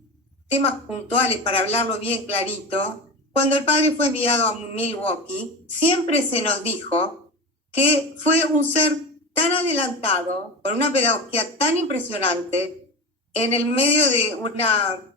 temas puntuales para hablarlo bien clarito. Cuando el padre fue enviado a Milwaukee, siempre se nos dijo que fue un ser tan adelantado, con una pedagogía tan impresionante, en el medio de una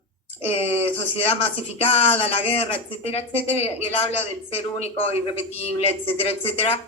sociedad masificada, la guerra, etcétera, etcétera, y él habla del ser único, irrepetible, etcétera, etcétera.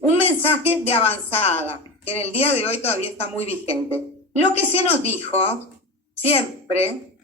Un mensaje de avanzada, que en el día de hoy todavía está muy vigente. Lo que se nos dijo siempre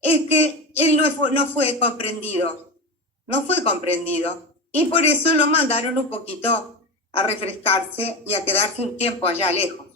es que él no fue comprendido, y por eso lo mandaron un poquito a refrescarse y a quedarse un tiempo allá lejos.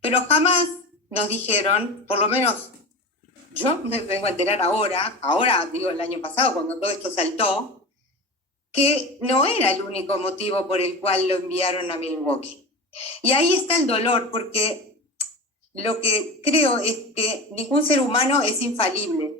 Pero jamás nos dijeron, por lo menos yo me vengo a enterar ahora digo el año pasado cuando todo esto saltó, que no era el único motivo por el cual lo enviaron a Milwaukee. Y ahí está el dolor, porque lo que creo es que ningún ser humano es infalible.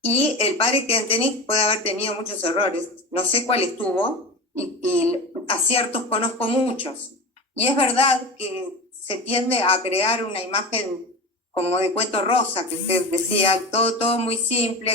Y el padre Kentenich puede haber tenido muchos errores. No sé cuáles tuvo, y aciertos conozco muchos. Y es verdad que se tiende a crear una imagen como de cuento rosa, que usted decía, todo muy simple,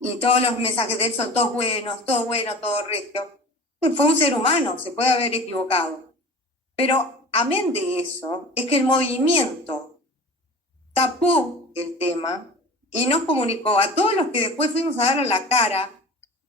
y todos los mensajes de él son todos buenos, todo bueno, todo regio. Fue un ser humano, se puede haber equivocado. Pero amén de eso, es que el movimiento tapó el tema y nos comunicó a todos los que después fuimos a dar la cara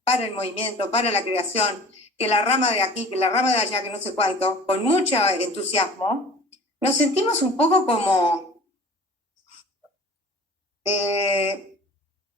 para el movimiento, para la creación, que la rama de aquí, que la rama de allá, que no sé cuánto, con mucho entusiasmo, nos sentimos un poco como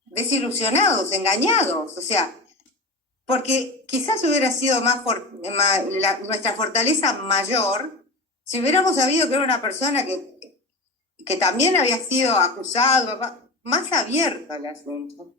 desilusionados, engañados, o sea, porque quizás hubiera sido nuestra fortaleza mayor si hubiéramos sabido que era una persona que también había sido acusado, más abierto al asunto.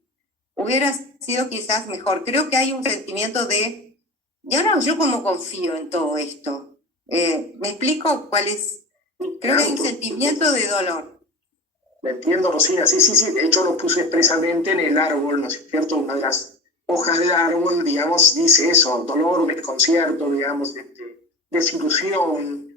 Hubiera sido quizás mejor. Creo que hay un sentimiento de, ¿y ahora yo cómo confío en todo esto? ¿Me explico cuál es? Creo que hay un sentimiento de dolor. Me entiendo, Rosina, sí, de hecho lo puse expresamente en el árbol, ¿no es cierto? Una de las hojas del árbol, digamos, dice eso, dolor, desconcierto, digamos, desilusión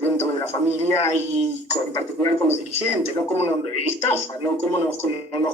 dentro de la familia y en particular con los dirigentes, ¿no? Cómo nos estafa, ¿no? Cómo nos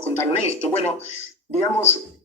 contaron esto. Bueno, digamos,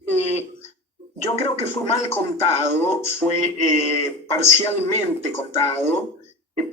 yo creo que fue mal contado, fue parcialmente contado,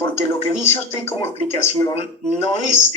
porque lo que dice usted como explicación no es,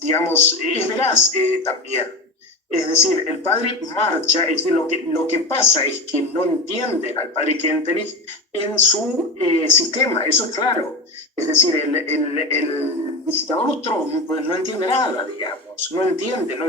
digamos, es veraz también. Es decir, el padre marcha, es decir, lo que pasa es que no entienden al padre Kentenich en su sistema, eso es claro. Es decir, el visitador Trump pues, no entiende nada, digamos, no entiende, no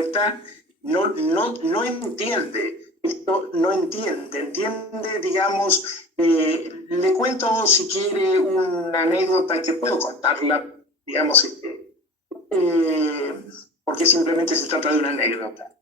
entiende, esto no entiende, digamos, le cuento si quiere una anécdota que puedo contarla, digamos, porque simplemente se trata de una anécdota.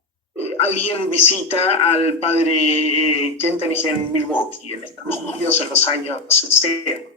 Alguien visita al padre Kentenich en Milwaukee, en Estados Unidos, en los años 60,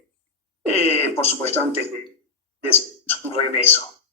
por supuesto antes de su regreso.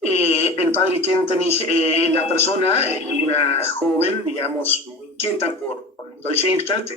El padre Kentenich, la persona, una joven, digamos, muy inquieta por Deutsche Eintracht,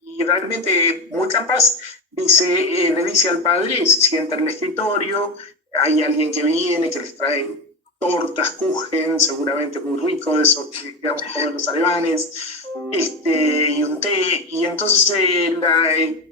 y realmente muy capaz, le dice al padre, se sienta en el escritorio, hay alguien que viene, que les trae tortas, Kuchen, seguramente muy rico, de esos que digamos comen los alemanes, y un té, y entonces la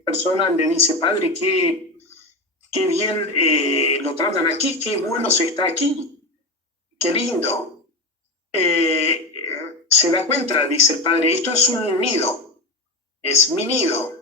persona le dice, padre, qué bien lo tratan aquí, qué bueno se está aquí, qué lindo. Se da cuenta, dice el padre, esto es un nido, es mi nido.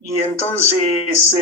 Y entonces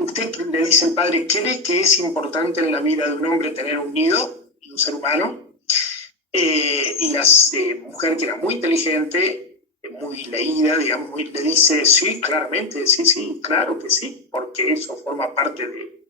usted le dice el padre, ¿cree que es importante en la vida de un hombre tener un nido, un ser humano? Y la mujer, que era muy inteligente, muy leída, digamos, le dice, sí, claramente, sí, claro que sí, porque eso forma parte de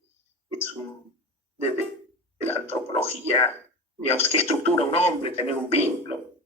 la antropología, digamos, que estructura un hombre, tener un vínculo.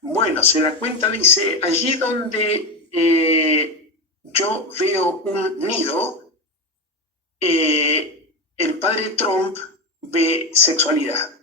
Bueno, se da cuenta, dice, allí donde yo veo un nido, el padre Trump ve sexualidad.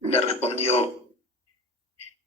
Le respondió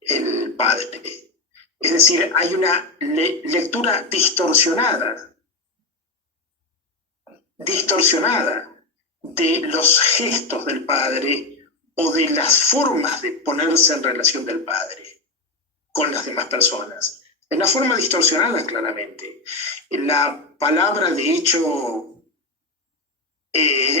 el padre. Es decir, hay una lectura distorsionada de los gestos del padre o de las formas de ponerse en relación del padre con las demás personas. De una forma distorsionada, claramente. La palabra, de hecho,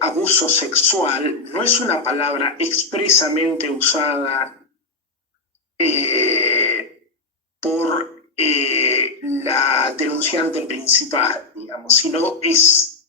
abuso sexual no es una palabra expresamente usada por la denunciante principal, digamos, sino es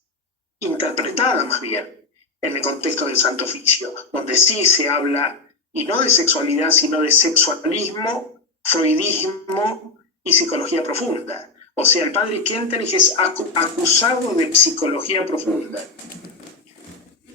interpretada más bien en el contexto del Santo Oficio, donde sí se habla, y no de sexualidad, sino de sexualismo, freudismo y psicología profunda. O sea, el padre Kentenich es acusado de psicología profunda.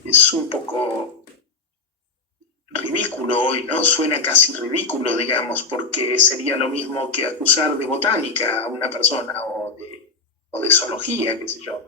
Es un poco ridículo hoy, ¿no? Suena casi ridículo, digamos, porque sería lo mismo que acusar de botánica a una persona o de zoología, qué sé yo.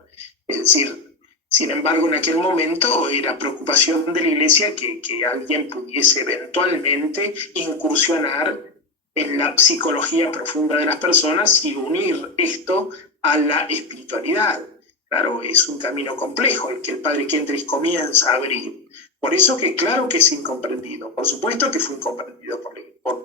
Es decir, sin embargo, en aquel momento era preocupación de la Iglesia que alguien pudiese eventualmente incursionar en la psicología profunda de las personas y unir esto a la espiritualidad. Claro, es un camino complejo el que el padre Kentenich comienza a abrir. Por eso que claro que es incomprendido. Por supuesto que fue incomprendido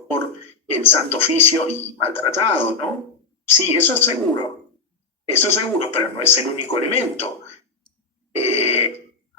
por el Santo Oficio y maltratado, ¿no? Sí, eso es seguro, pero no es el único elemento.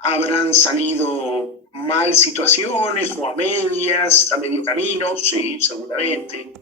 ¿Habrán salido mal situaciones o a medias, a medio camino? Sí, seguramente.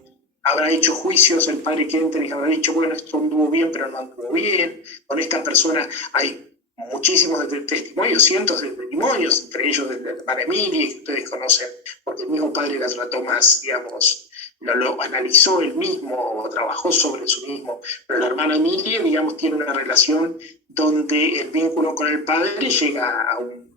Habrá hecho juicios el padre Kentenich, habrá dicho, bueno, esto anduvo bien, pero no anduvo bien. Con esta persona hay muchísimos testimonios, cientos de testimonios, entre ellos de la hermana Emilia, que ustedes conocen, porque el mismo padre la trató más, digamos, lo analizó él mismo, o trabajó sobre sí mismo. Pero la hermana Emilia, digamos, tiene una relación donde el vínculo con el padre llega a un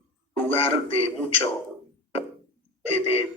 lugar de mucho,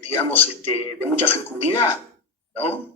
digamos, de mucha fecundidad, ¿no?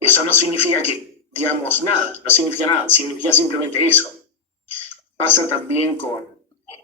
Eso no significa que, digamos, nada, no significa nada, significa simplemente eso. Pasa también con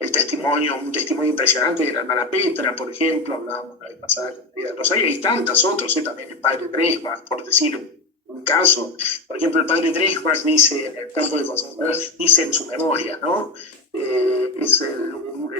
un testimonio impresionante de la hermana Petra, por ejemplo, hablábamos la vez pasada con María del Rosario, y tantos otros, también el padre Dreschbach, por decir un caso. Por ejemplo, el padre Dreschbach dice en el campo de concentración, dice en su memoria, ¿no? Es el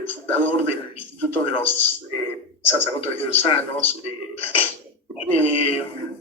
fundador del Instituto de los Sacerdotes Diosanos.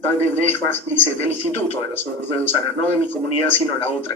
Padre Dreschbach dice del Instituto de los Sacerdotes Diosanos, no de mi comunidad, sino la otra,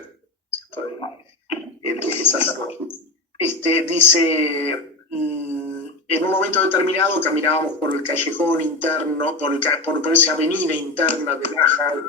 de sacerdotes. Dice, en un momento determinado caminábamos por el callejón interno, por esa avenida interna de Nájar,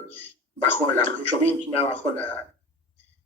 bajo el arroyo Vigna, bajo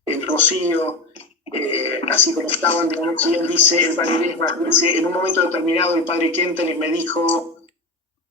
el Rocío, así como estaban, digamos, y él dice, el padre Dreschbach dice, en un momento determinado el padre Kentenich me dijo,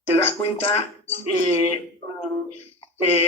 ¿te das cuenta,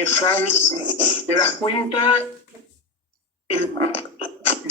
Franz? ¿Te das cuenta?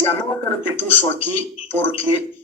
La mujer te puso aquí porque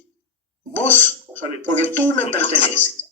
porque tú me perteneces.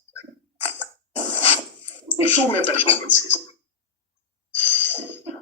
Porque tú me perteneces.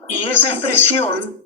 Y esa expresión,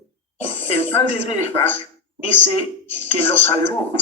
el padre Dreschbach dice que lo salvó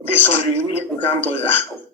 de sobrevivir en un campo de Dachau,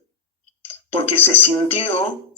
porque se sintió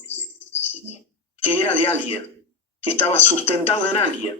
que era de alguien, que estaba sustentado en alguien,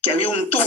que había un tú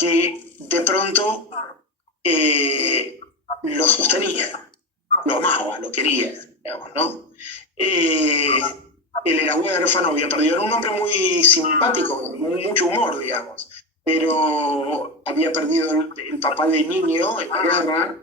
que de pronto lo sostenía, lo amaba, lo quería, digamos, ¿no? Él era huérfano, había perdido, era un hombre muy simpático, con mucho humor, digamos, pero había perdido el papá de niño en la guerra,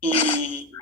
y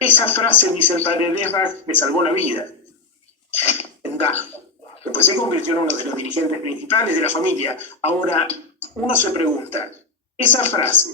esa frase, dice el padre Desbach, le salvó la vida. Después se convirtió en uno de los dirigentes principales de la familia. Ahora, uno se pregunta, esa frase,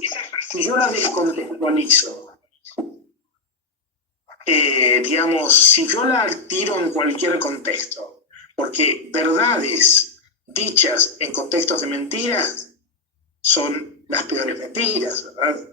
si yo la descontextualizo, digamos, si yo la tiro en cualquier contexto, porque verdades dichas en contextos de mentiras son las peores mentiras, ¿verdad?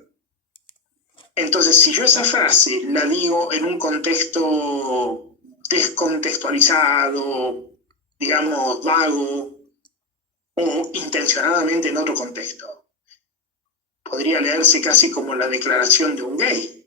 Entonces, si yo esa frase la digo en un contexto descontextualizado, digamos, vago, o intencionadamente en otro contexto, podría leerse casi como la declaración de un gay,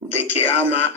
de que ama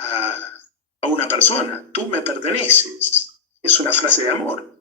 a una persona. Tú me perteneces. Es una frase de amor.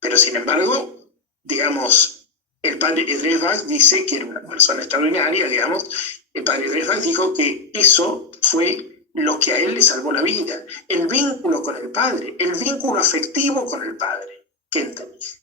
Pero sin embargo, digamos, el padre Dresbach dice que era una persona extraordinaria, digamos. El padre Dresbach dijo que eso fue lo que a él le salvó la vida. El vínculo con el padre, el vínculo afectivo con el padre. ¿Qué entendés?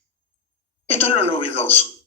Esto es lo novedoso.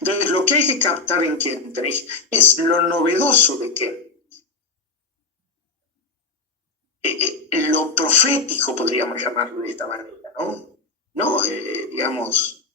Entonces, lo que hay que captar en Kentenich es lo novedoso de Kentenich. Lo profético, podríamos llamarlo de esta manera, ¿no? Digamos,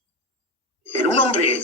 era un hombre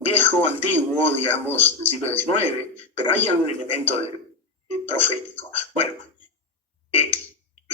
viejo, antiguo, digamos, del siglo XIX, pero hay algún elemento de profético. Bueno,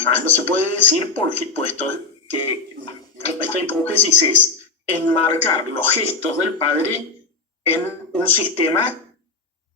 más no se puede decir porque, puesto que esta hipótesis es enmarcar los gestos del padre en un sistema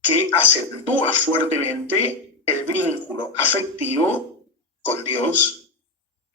que acentúa fuertemente el vínculo afectivo con Dios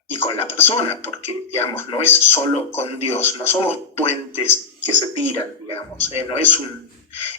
y con la persona, porque, digamos, no es solo con Dios, no somos puentes que se tiran, digamos, no es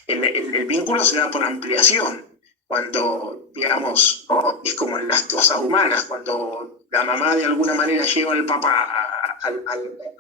el vínculo se da por ampliación, cuando, digamos, es como en las cosas humanas, cuando la mamá de alguna manera lleva al papá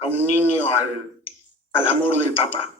a un niño al amor del papá.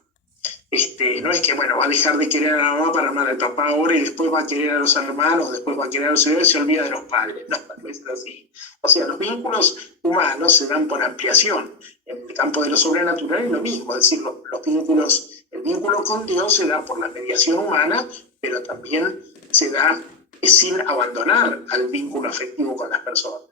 No es que, bueno, va a dejar de querer a la mamá para amar al papá ahora y después va a querer a los hermanos, después va a querer a los hijos y se olvida de los padres. No es así. O sea, los vínculos humanos se dan por ampliación. En el campo de lo sobrenatural es lo mismo, es decir, los vínculos, el vínculo con Dios se da por la mediación humana, pero también se da sin abandonar al vínculo afectivo con las personas.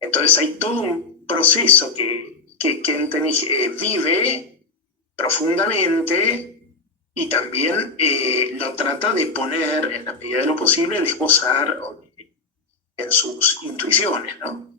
Entonces hay todo un proceso que Kentenich vive profundamente y también lo trata de poner en la medida de lo posible, de esbozar en sus intuiciones, ¿no?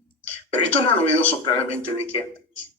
Pero esto es lo novedoso claramente de Kentenich.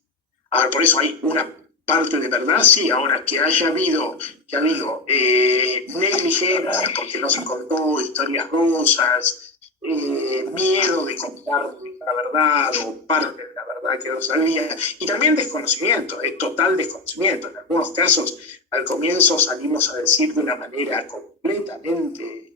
Ahora, por eso hay una parte de verdad, sí, ahora que haya habido, ya digo, negligencia, porque no se contó historias rosas, miedo de contar la verdad o parte de la verdad que no sabía, y también desconocimiento, total desconocimiento. En algunos casos, al comienzo salimos a decir de una manera completamente,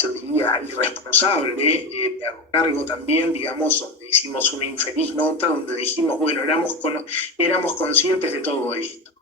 yo diría, irresponsable. Me hago cargo también, digamos, donde hicimos una infeliz nota, donde dijimos, bueno, éramos conscientes de todo esto.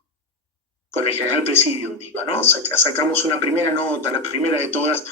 Con el general Presidium, digo, ¿no? Sacamos una primera nota, la primera de todas,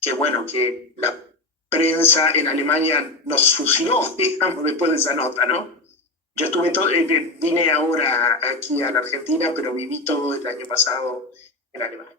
que bueno, que la prensa en Alemania nos fusiló, digamos, después de esa nota, ¿no? Yo vine ahora aquí a la Argentina, pero viví todo el año pasado en Alemania.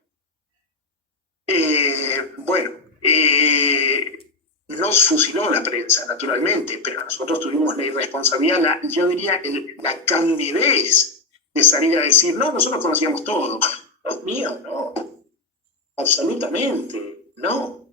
Nos fusiló la prensa, naturalmente, pero nosotros tuvimos la irresponsabilidad, yo diría la candidez de salir a decir, no, nosotros conocíamos todo. Los míos, no. Absolutamente, no.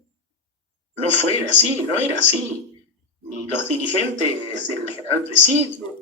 No fue así, no era así. Ni los dirigentes del general Presidio.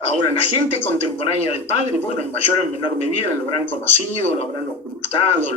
Ahora, la gente contemporánea del padre, bueno, en mayor o en menor medida lo habrán conocido, lo habrán ocultado,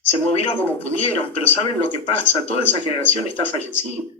se movieron como pudieron, pero ¿saben lo que pasa? Toda esa generación está fallecida.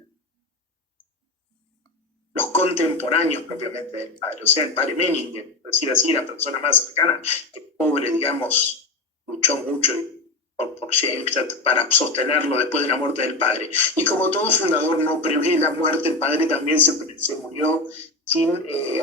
Los contemporáneos propiamente del padre, o sea, el padre Menninger, por decir así, la persona más cercana, el pobre, digamos, luchó mucho y por Schoenstatt para sostenerlo después de la muerte del padre. Y como todo fundador no prevé la muerte, el padre también se murió sin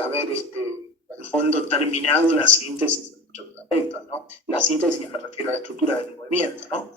haber, en el fondo, terminado la síntesis en muchos aspectos, ¿no? La síntesis me refiero a la estructura del movimiento, ¿no?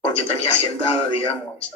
Porque tenía agendada, digamos,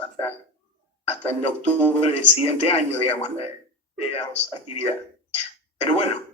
hasta en octubre del siguiente año, digamos, actividad. Pero bueno,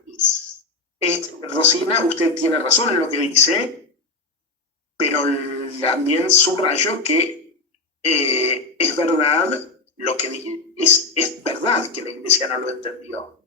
Rosina, usted tiene razón en lo que dice, pero también subrayo que es verdad lo que dije, es verdad que la Iglesia no lo entendió.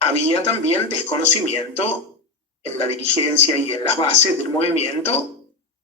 Había también desconocimiento en la dirigencia y en las bases del movimiento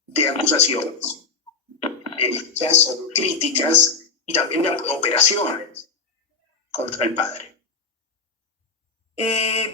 de acusaciones, críticas y también de operaciones contra el padre.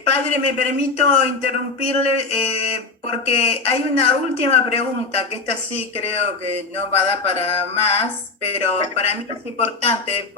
Padre, me permito interrumpirle porque hay una última pregunta, que esta sí creo que no va a dar para más, pero para mí es importante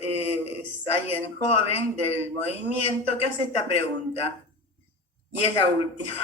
es alguien joven del movimiento que hace esta pregunta, y es la última.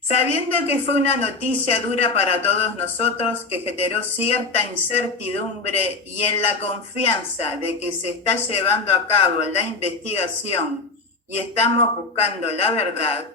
Sabiendo que fue una noticia dura para todos nosotros que generó cierta incertidumbre y en la confianza de que se está llevando a cabo la investigación y estamos buscando la verdad,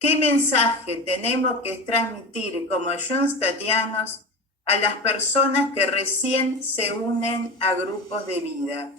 ¿qué mensaje tenemos que transmitir como schoenstattianos a las personas que recién se unen a grupos de vida?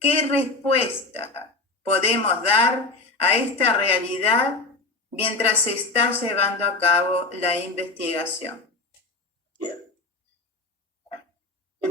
¿Qué respuesta podemos dar a esta realidad mientras se está llevando a cabo la investigación? Bien.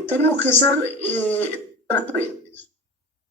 Tenemos que ser transparentes.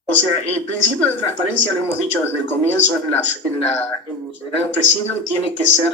O sea, el principio de transparencia, lo hemos dicho desde el comienzo en General Presidium, tiene que ser,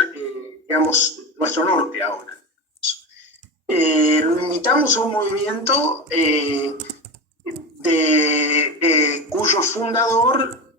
digamos, nuestro norte ahora. Lo invitamos a un movimiento cuyo fundador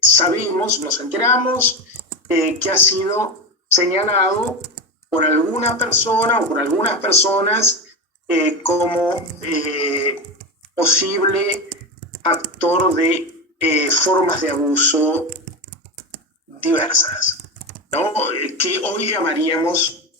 sabimos, nos enteramos, que ha sido señalado por alguna persona o por algunas personas como posible actor de formas de abuso diversas, ¿no? Que hoy llamaríamos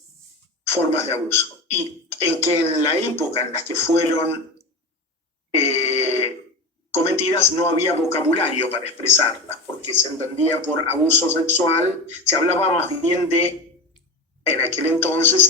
formas de abuso. Y en la época en la que fueron cometidas no había vocabulario para expresarlas, porque se entendía por abuso sexual, se hablaba más bien en aquel entonces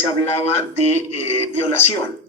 se hablaba de violación.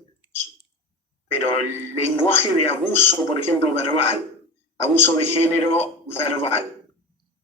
Pero el lenguaje de abuso, por ejemplo, verbal, abuso de género verbal,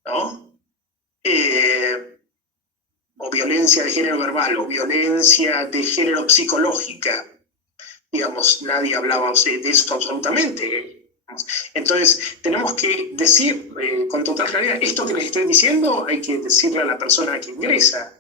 ¿no? O violencia de género verbal, o violencia de género psicológica, digamos, nadie hablaba de esto absolutamente. Entonces, tenemos que decir con total claridad, esto que les estoy diciendo hay que decirle a la persona que ingresa.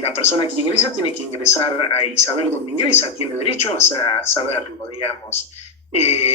La persona que ingresa tiene que ingresar y saber dónde ingresa, tiene derecho a saberlo, digamos.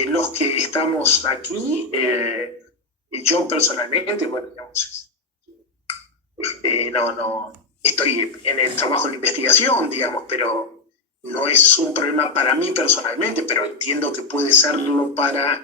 Los que estamos aquí, yo personalmente, bueno, digamos, no estoy en el trabajo de investigación, digamos, pero no es un problema para mí personalmente, pero entiendo que puede serlo para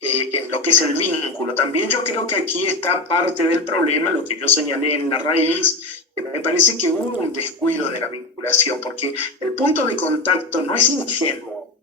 en lo que es el vínculo. También yo creo que aquí está parte del problema, lo que yo señalé en la raíz. Me parece que hubo un descuido de la vinculación, porque el punto de contacto no es ingenuo.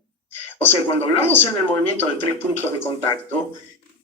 O sea, cuando hablamos en el movimiento de 3 puntos de contacto,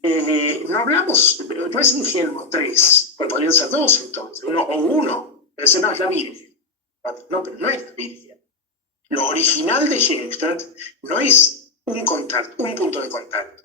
no hablamos, no es ingenuo 3, pues podrían ser 2 entonces, uno, ese no es la Virgen. No, pero no es la Virgen. Lo original de Schoenstatt no es un punto de contacto.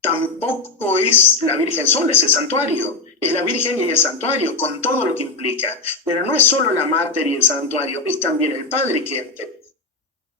Tampoco es la Virgen sola, es el santuario. Es la Virgen y el santuario, con todo lo que implica. Pero no es solo la Mater y el santuario, es también el Padre que entendemos.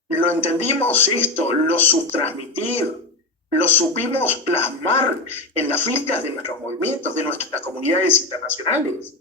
Lo entendimos esto, lo subtransmitir, lo supimos plasmar en las filas de nuestros movimientos, de nuestras comunidades internacionales.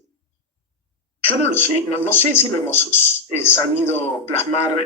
Yo no lo sé, no sé si lo hemos sabido plasmar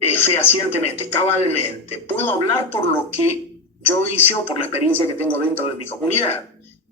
fehacientemente, cabalmente. Puedo hablar por lo que yo hice o por la experiencia que tengo dentro de mi comunidad,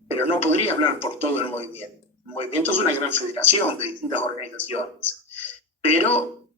pero no podría hablar por todo el movimiento. El movimiento es una gran federación de distintas organizaciones, pero,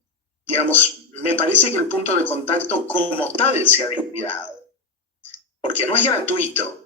digamos, me parece que el punto de contacto como tal se ha descuidado, porque no es gratuito.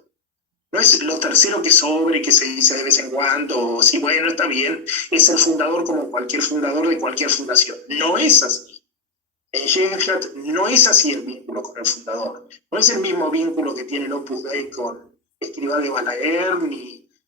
No es lo tercero que sobre, que se dice de vez en cuando, sí, bueno, está bien, es el fundador como cualquier fundador de cualquier fundación. No es así. En Schoenstatt no es así el vínculo con el fundador. No es el mismo vínculo que tiene el Opus Dei con Escrivá de Balaguer,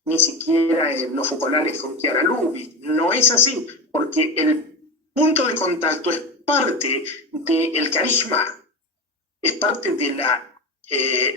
ni siquiera en los focolares con Chiara Lubich. No es así, porque el punto de contacto es parte del carisma, es parte de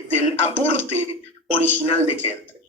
del aporte original de Kendre.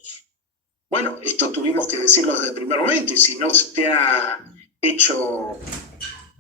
Bueno, esto tuvimos que decirlo desde el primer momento, y si no se ha hecho,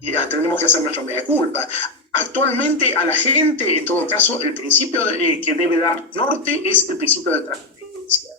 ya tendremos que hacer nuestra mea culpa. Actualmente a la gente, en todo caso, el principio que debe dar norte es el principio de transparencia.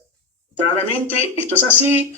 Claramente esto es así,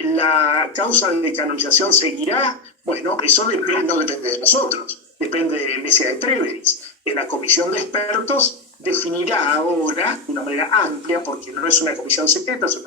la causa de canonización seguirá. Bueno, eso no depende de nosotros, depende de Mesa de Treveris. En la comisión de expertos definirá ahora de una manera amplia, porque no es una comisión secreta, es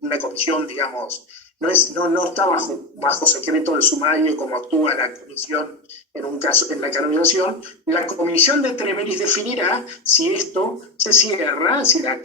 una comisión, digamos, no está bajo secreto del sumario como actúa la comisión en un caso, en la canonización. La comisión de Treveris definirá si esto se cierra, si la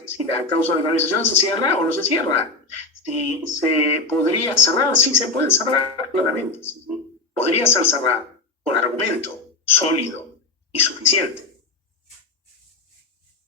causa de canonización se cierra o no se cierra. Si se podría cerrar, sí se puede cerrar, claramente. Sí. Podría ser cerrado con argumento sólido y suficiente.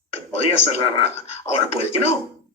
Pero podría cerrar. Ahora puede que no,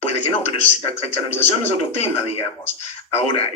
pero la canonización es otro tema, digamos. Ahora,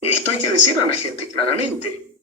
esto hay que decirle a la gente claramente.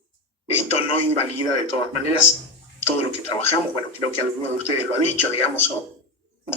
Esto no invalida de todas maneras todo lo que trabajamos. Bueno, creo que alguno de ustedes lo ha dicho, digamos, o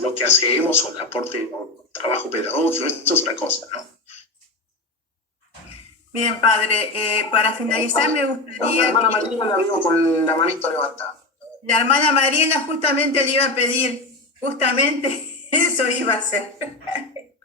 lo que hacemos, o el aporte o trabajo pedagógico, esto es otra cosa, ¿no? Bien, padre, para finalizar me gustaría... La hermana Mariela la veo con la manito levantada. La hermana Mariela justamente le iba a pedir, justamente eso iba a hacer,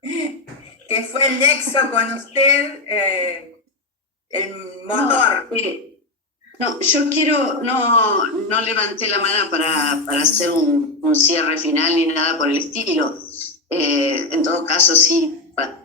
que fue el nexo con usted, el motor. No, yo quiero, no levanté la mano para hacer un cierre final ni nada por el estilo. En todo caso, sí,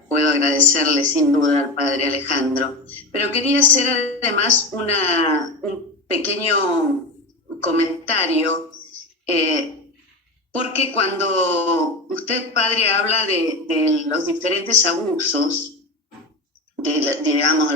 puedo agradecerle sin duda al padre Alejandro. Pero quería hacer además un pequeño comentario, porque cuando usted, padre, habla de los diferentes abusos, digamos,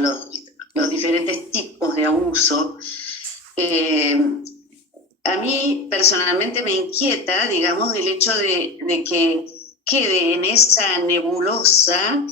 los diferentes tipos de abuso, a mí personalmente me inquieta, digamos, el hecho de que quede en esa nebulosa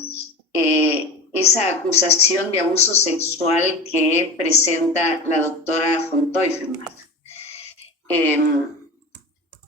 esa acusación de abuso sexual que presenta la doctora von Teufenbach.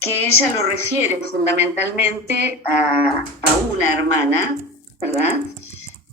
Que ella lo refiere fundamentalmente a una hermana, ¿verdad?,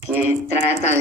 que trata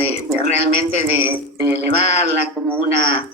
realmente de elevarla como una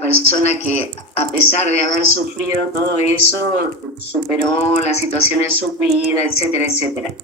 persona que, a pesar de haber sufrido todo eso, superó la situación en su vida, etcétera, etcétera.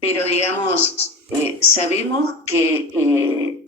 Pero, digamos, sabemos que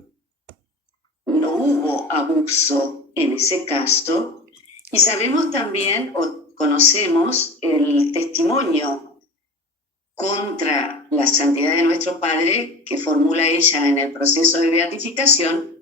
no hubo abuso en ese caso, y sabemos también, o conocemos, el testimonio contra la santidad de nuestro Padre que formula ella en el proceso de beatificación,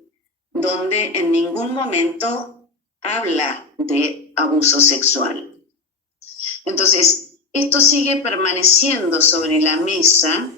donde en ningún momento habla de abuso sexual. Entonces, esto sigue permaneciendo sobre la mesa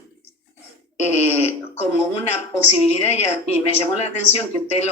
como una posibilidad, y me llamó la atención que usted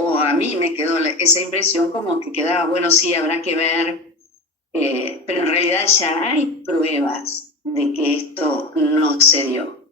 o a mí me quedó esa impresión como que quedaba, bueno, sí, habrá que ver, pero en realidad ya hay pruebas de que esto no se dio.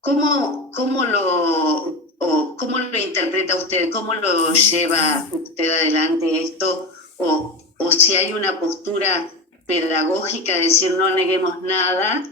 ¿Cómo lo interpreta usted? ¿Cómo lo lleva usted adelante esto? O si hay una postura pedagógica de decir no neguemos nada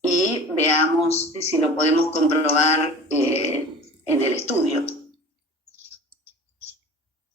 y veamos si lo podemos comprobar en el estudio.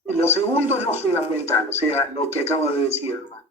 Lo segundo es lo fundamental, o sea, lo que acabo de decir, hermano.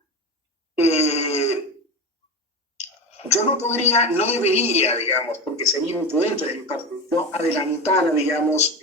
Yo no debería, digamos, porque sería imprudente de mi parte, no adelantar, digamos,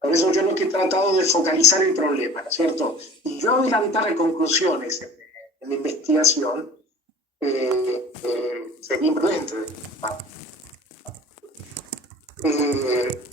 por eso yo lo que he tratado de focalizar el problema, ¿no es cierto? Y yo adelantar conclusiones en la investigación sería imprudente de mi parte.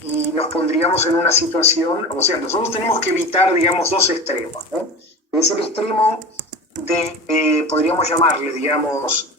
Y nos pondríamos en una situación, o sea, nosotros tenemos que evitar, digamos, dos extremos, ¿no? Es el extremo de, podríamos llamarle, digamos,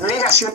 negación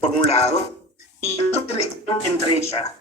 por un lado, y el otro entre ellas.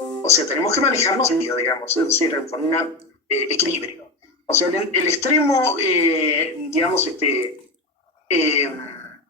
O sea, tenemos que manejarnos en medio, digamos, es decir, con un equilibrio. O sea, el extremo, digamos,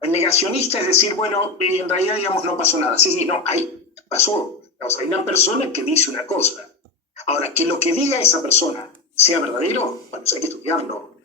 negacionista es decir, bueno, en realidad, digamos, no pasó nada. Sí, no, ahí pasó. O sea, hay una persona que dice una cosa. Ahora, que lo que diga esa persona sea verdadero, bueno, hay que estudiarlo.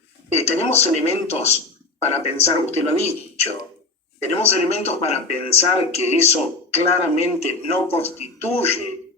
Tenemos elementos para pensar, usted lo ha dicho, tenemos elementos para pensar que eso claramente no constituye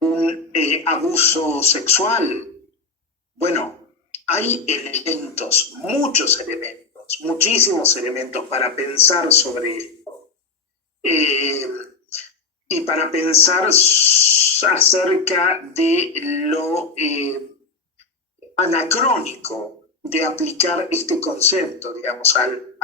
un abuso sexual. Bueno, hay elementos, muchos elementos, muchísimos elementos para pensar sobre esto. Y para pensar acerca de lo anacrónico de aplicar este concepto, digamos, al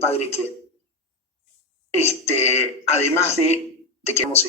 padre que, además de que, digamos,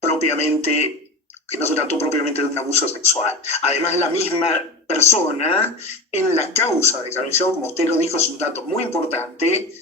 propiamente, que no se trató propiamente de un abuso sexual. Además, la misma persona, en la causa de canonización, como usted lo dijo, es un dato muy importante,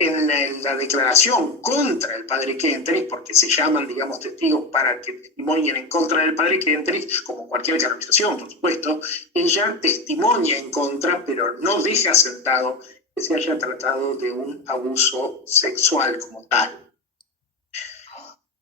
en la declaración contra el padre Kentenich, porque se llaman, digamos, testigos para que testimonien en contra del padre Kentenich, como cualquier canonización, por supuesto, ella testimonia en contra, pero no deja sentado que se haya tratado de un abuso sexual como tal.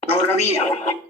Ahora bien,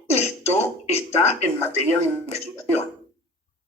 esto está en materia de investigación.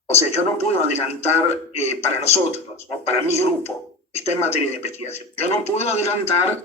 O sea, yo no puedo adelantar para nosotros, ¿no? Para mi grupo, está en materia de investigación. Yo no puedo adelantar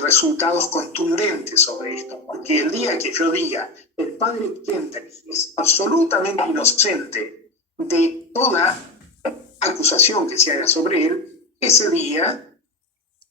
resultados contundentes sobre esto, porque el día que yo diga el padre Kentenich es absolutamente inocente de toda acusación que se haga sobre él, ese día,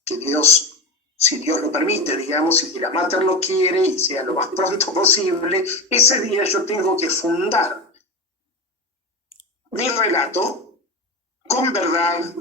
que Dios, si Dios lo permite, digamos, si la Mater lo quiere y sea lo más pronto posible, ese día yo tengo que fundar mi relato con verdad,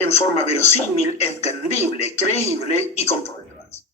en forma verosímil, entendible, creíble y con pruebas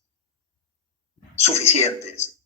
suficientes.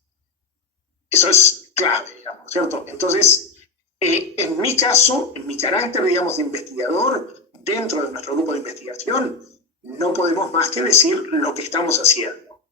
Eso es clave, digamos, ¿cierto? Entonces, en mi caso, en mi carácter, digamos, de investigador, dentro de nuestro grupo de investigación, no podemos más que decir lo que estamos haciendo.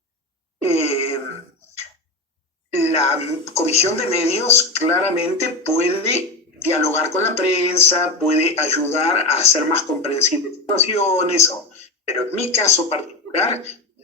La Comisión de Medios claramente puede dialogar con la prensa, puede ayudar a hacer más comprensibles situaciones, pero en mi caso particular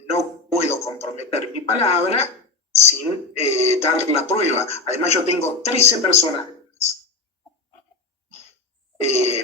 no puedo comprometer mi palabra sin dar la prueba. Además, yo tengo 13 personas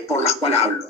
por las cuales hablo,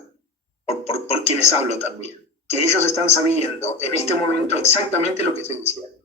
por quienes hablo también, que ellos están sabiendo en este momento exactamente lo que estoy diciendo.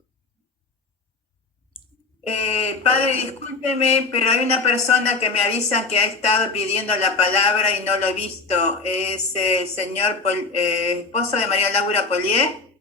Padre, discúlpeme, pero hay una persona que me avisa que ha estado pidiendo la palabra y no lo he visto. Es el señor esposo de María Laura Polié.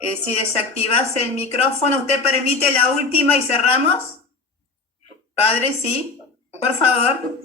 Si desactivase el micrófono, ¿usted permite la última y cerramos? Padre, sí, por favor.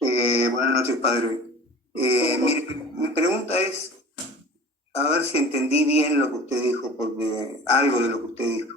Buenas noches, padre. Mi pregunta es, a ver si entendí bien lo que usted dijo, porque algo de lo que usted dijo.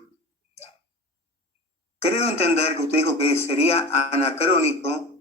Creo entender que usted dijo que sería anacrónico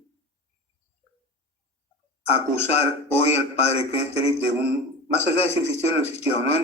acusar hoy al padre Kentenich de un, más allá de si existió o no existió, no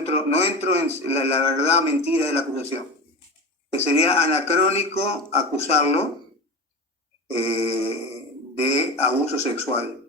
entro en la verdad mentira de la acusación, que sería anacrónico acusarlo de abuso sexual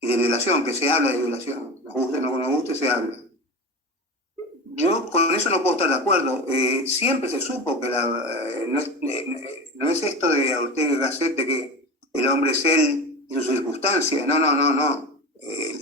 y de violación, que se habla de violación, nos guste o no nos guste, se habla. Yo con eso no puedo estar de acuerdo. Siempre se supo que no es esto de Ortega y Gasset de que el hombre es él y su circunstancia. No.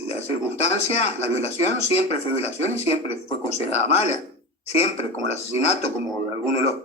La circunstancia, la violación, siempre fue violación y siempre fue considerada mala. Siempre, como el asesinato, como algunos de los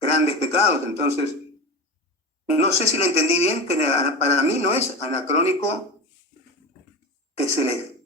grandes pecados. Entonces, no sé si lo entendí bien, que para mí no es anacrónico que se le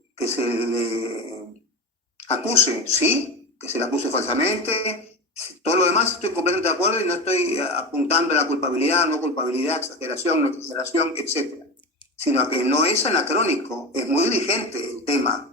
acuse, sí, que se le acuse falsamente. Todo lo demás estoy completamente de acuerdo y no estoy apuntando a la culpabilidad, no culpabilidad, exageración, no exageración, etc. Sino que no es anacrónico, es muy vigente el tema.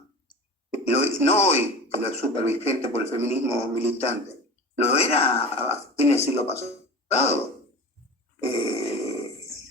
No hoy, que lo es súper vigente por el feminismo militante, Lo era a fines del siglo pasado.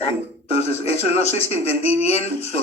Entonces, eso no sé si entendí bien su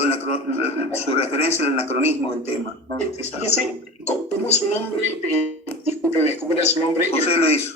referencia al anacronismo del tema. Fíjese, ¿cómo es su nombre? Discúlpeme, ¿cómo era su nombre? José Luis.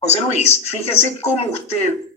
José Luis, fíjese cómo usted,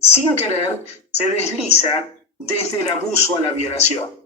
sin querer, se desliza desde el abuso a la violación.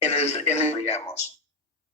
Digamos.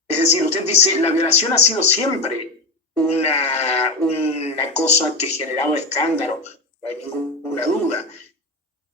Es decir, usted dice, la violación ha sido siempre una cosa que generaba escándalo, no hay ninguna duda.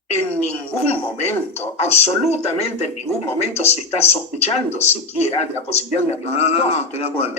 En ningún momento, absolutamente en ningún momento se está sospechando siquiera de la posibilidad de una violación. No, estoy de acuerdo.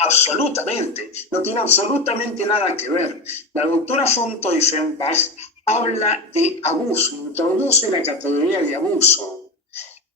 Absolutamente, no tiene absolutamente nada que ver. La doctora von Teufenbach habla de abuso, introduce la categoría de abuso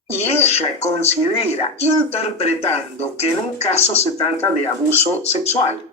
y ella considera, interpretando, que en un caso se trata de abuso sexual,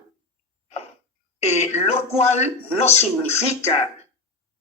lo cual no significa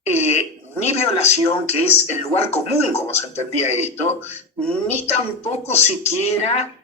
ni violación, que es el lugar común como se entendía esto, ni tampoco siquiera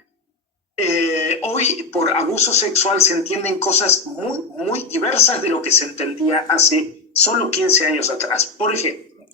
hoy por abuso sexual se entienden cosas muy diversas de lo que se entendía hace solo 15 años atrás. Por ejemplo,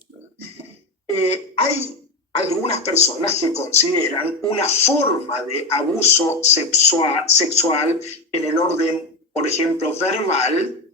hay algunas personas que consideran una forma de abuso sexual en el orden, por ejemplo, verbal,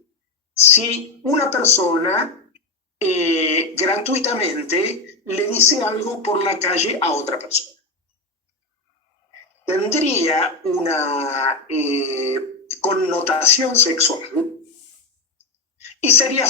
si una persona gratuitamente le dice algo por la calle a otra persona. Tendría una connotación sexual y sería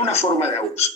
una forma de abuso.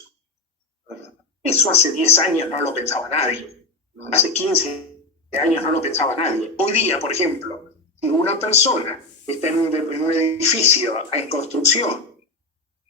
Eso hace 10 años no lo pensaba nadie. Hace 15 años no lo pensaba nadie. Hoy día, por ejemplo, si una persona está en un edificio en construcción,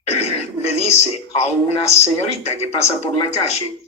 le dice a una señorita que pasa por la calle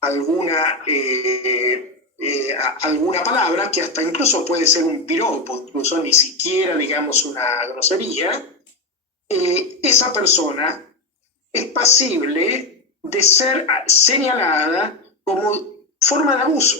alguna palabra, que hasta incluso puede ser un piropo, incluso ni siquiera, digamos, una grosería, esa persona es pasible de ser señalada como forma de abuso.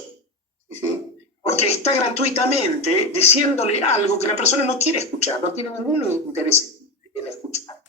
¿Sí? Porque está gratuitamente diciéndole algo que la persona no quiere escuchar, no tiene ningún interés en escuchar.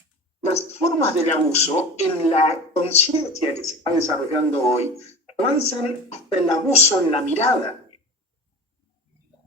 Las formas del abuso en la conciencia que se está desarrollando hoy avanzan hasta el abuso en la mirada,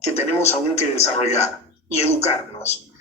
que tenemos aún que desarrollar y educarnos.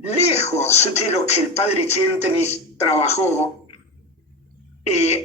Lejos de lo que el padre Kentenich trabajó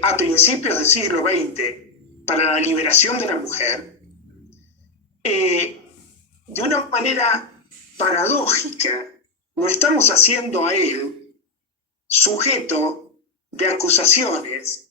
a principios del siglo XX para la liberación de la mujer, de una manera paradójica, lo estamos haciendo a él sujeto de acusaciones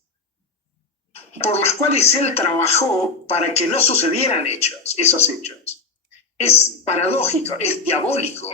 por las cuales él trabajó para que no sucedieran esos hechos. Es paradójico, es diabólico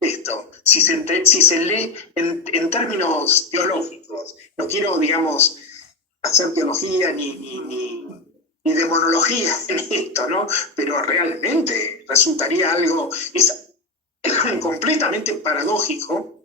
esto, si se lee en términos teológicos. No quiero, digamos, hacer teología ni demonología en esto, ¿no? Pero realmente resultaría algo completamente paradójico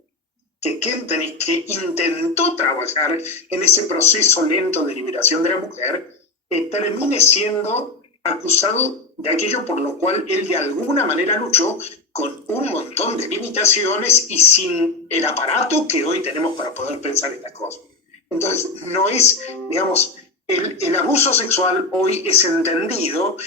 que Kentenich, que intentó trabajar en ese proceso lento de liberación de la mujer, termine siendo acusado de aquello por lo cual él de alguna manera luchó, con un montón de limitaciones y sin el aparato que hoy tenemos para poder pensar estas cosas. Entonces, no es, digamos, el abuso sexual hoy es entendido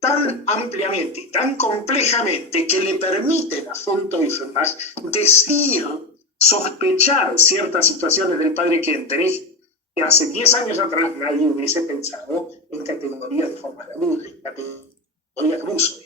tan ampliamente y tan complejamente que le permiten a von Teufenbach decir, sospechar ciertas situaciones del padre Kentenich que hace 10 años atrás nadie hubiese pensado en categorías de forma de abuso, categorías de abuso.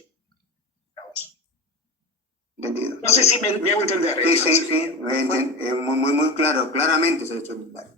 Entendido. No sé si me hago entender. Sí, muy claro, claramente se ha hecho claro.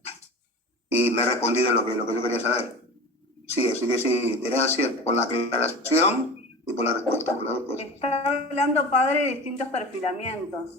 Y me ha respondido lo que yo quería saber. Sí, así que sí, gracias por la aclaración y por la respuesta. Está hablando, padre, de distintos perfilamientos.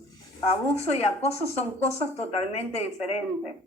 Abuso y acoso son cosas totalmente diferentes.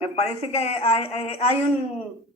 Me parece que hay un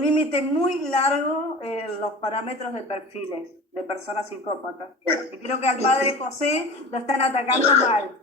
límite muy largo en los parámetros de perfiles de personas psicópatas. Y creo que al padre José lo están atacando mal.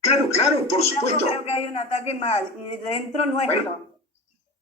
Claro, por supuesto. Yo creo que hay un ataque mal, y dentro nuestro. Bueno,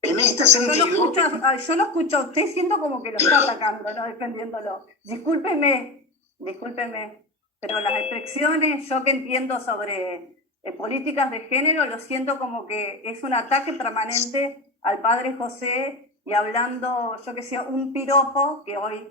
en este sentido... Yo lo escucho a usted, siento como que lo está atacando, no defendiéndolo. Discúlpeme. discúlpeme, pero las expresiones, yo que entiendo sobre políticas de género, lo siento como que es un ataque permanente al padre José y hablando, yo que sé, un piropo, que hoy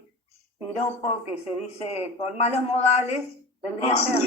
piropo que se dice con malos modales, vendría a ser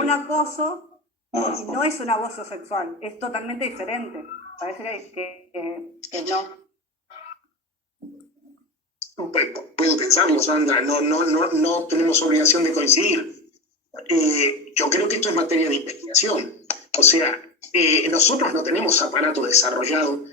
un acoso, y no es un abuso sexual, es totalmente diferente. Parece que no. Puedo pensarlo, Sandra, no tenemos obligación de coincidir. Yo creo que esto es materia de investigación. O sea, nosotros no tenemos aparato desarrollado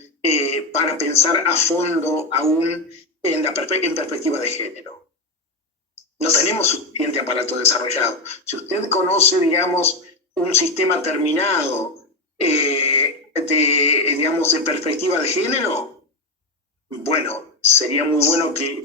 para pensar a fondo aún en perspectiva de género. No tenemos suficiente aparato desarrollado. Si usted conoce, digamos, un sistema terminado de perspectiva de género, bueno, sería muy bueno que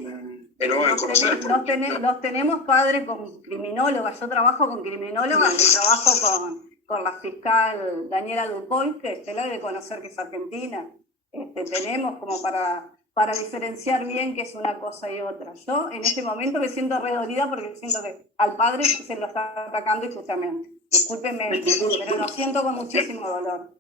me lo haga conocer. Los tenemos, padre, con criminólogas. Yo trabajo con criminólogas y trabajo con la fiscal Daniela Dupoy, que usted la debe conocer, que es argentina. Tenemos como para diferenciar bien qué es una cosa y otra. Yo en este momento me siento redolida porque siento que al padre se lo está atacando injustamente. Discúlpeme, pero lo siento con muchísimo dolor.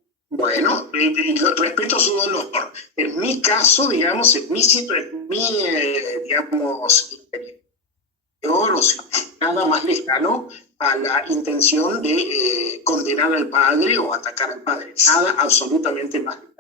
Bueno, respeto su dolor. En mi caso, digamos, digamos, interior, o sea, nada más lejano a la intención de condenar al padre o atacar al padre. Nada absolutamente más lejano.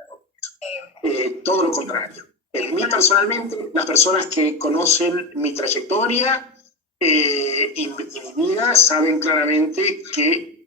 Todo lo contrario. En mí personalmente, las personas que conocen mi trayectoria y mi vida saben claramente que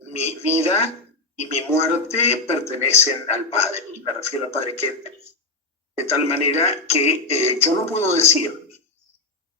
mi vida y mi muerte pertenecen al padre, y me refiero al padre Kendrick. De tal manera que yo no puedo decir,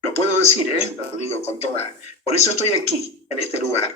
lo digo con toda... Por eso estoy aquí, en este lugar.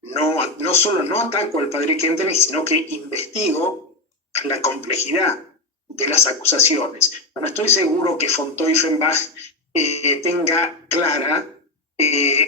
No solo no ataco al padre Kendrick, sino que investigo la complejidad de las acusaciones. No estoy seguro que von Teufenbach tenga clara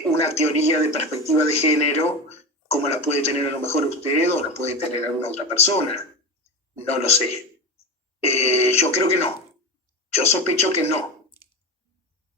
una teoría de perspectiva de género como la puede tener a lo mejor usted o la puede tener alguna otra persona. No lo sé. Yo creo que no. Yo sospecho que no.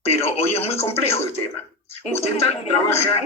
Pero hoy es muy complejo el tema. Usted trabaja...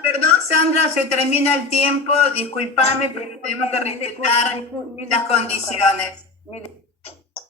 Perdón, Sandra, se termina el tiempo. Discúlpame, pero tenemos que respetar las condiciones.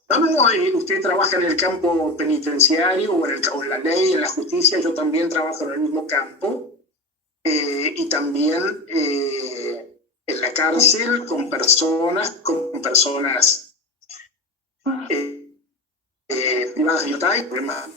No, usted trabaja en el campo penitenciario o en la ley, en la justicia. Yo también trabajo en el mismo campo. Y también en la cárcel con personas privadas de libertad y problemas.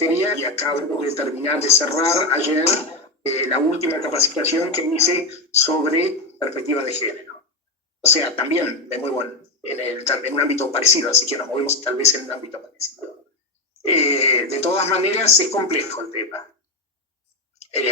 Y acabo de terminar de cerrar ayer la última capacitación que hice sobre perspectiva de género. O sea, también me muevo en un ámbito parecido, así que nos movemos tal vez en un ámbito parecido. De todas maneras, es complejo el tema.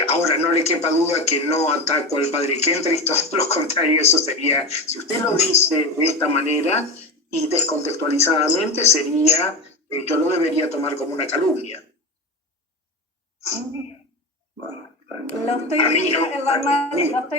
Ahora, no le quepa duda que no ataco al padre Kendrick, todo lo contrario, eso sería, si usted lo dice de esta manera y descontextualizadamente, sería, yo lo debería tomar como una calumnia. Lo estoy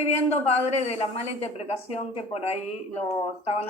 viendo, padre, de la mala interpretación que por ahí lo estaban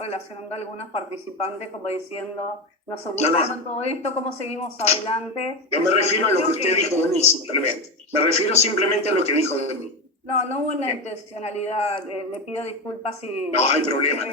relacionando algunos participantes, como diciendo, nos obligaron todo esto, ¿cómo seguimos adelante? Yo me refiero a lo que usted dijo de mí, simplemente. Me refiero simplemente a lo que dijo de mí. No hubo una intencionalidad, le pido disculpas si... No hay problema,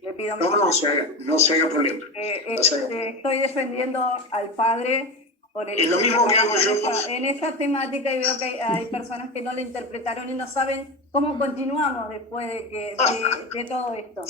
Le pido no se haga problema. Estoy defendiendo al padre... Es lo mismo que hago yo. En esta temática y veo que hay personas que no la interpretaron y no saben cómo continuamos después de todo esto.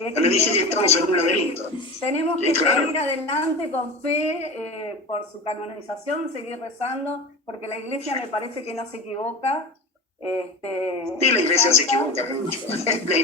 Le dije que estamos en un laberinto. Tenemos que seguir adelante con fe por su canonización, seguir rezando, porque la iglesia me parece que no se equivoca. Sí, la iglesia se equivoca mucho. Bueno, pero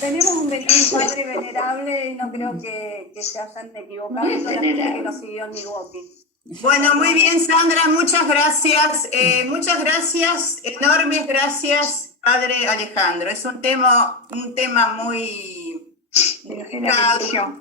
tenemos un padre venerable y no creo que se hayan equivocado, solamente que lo siguió en Milwaukee. Bueno, muy bien, Sandra, muchas gracias. Muchas gracias, enormes gracias, padre Alejandro. Es un tema muy delicado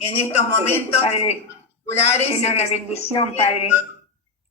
en estos momentos particulares. La bendición, padre.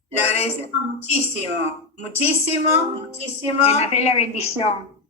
Le agradecemos muchísimo. Que nos dé la bendición.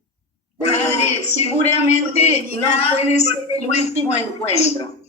Padre, seguramente no puede ser el último encuentro.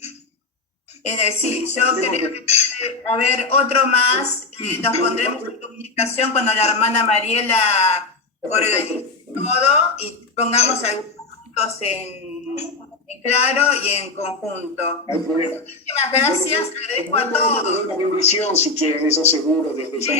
Sí, yo creo que puede haber otro más. Nos pondremos en comunicación cuando la hermana Mariela organice todo y pongamos algunos puntos en claro y en conjunto. No hay problema. Muchísimas gracias, agradezco a todos. Una bendición, si quieren, eso seguro, desde ya.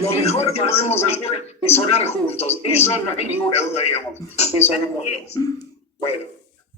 Lo mejor que podemos hacer es orar juntos. Eso no hay ninguna duda, digamos. Eso no. Bueno,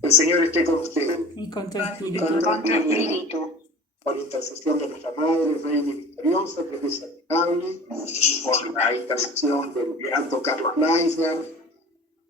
el Señor esté con ustedes. Y con tu espíritu. Con tu espíritu. Por intercesión de nuestra Madre, Reina y Victoriosa, que es admirable, por la intercesión del Beato Carlos Leisner,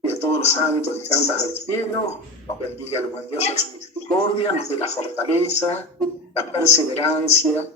y a todos los santos y santas del cielo, nos bendiga el buen Dios en su misericordia, nos dé la fortaleza, la perseverancia,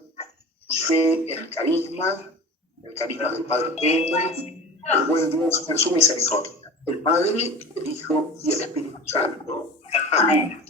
fe en el carisma del Padre Eterno, el buen Dios en su misericordia, el Padre, el Hijo y el Espíritu Santo. Amén.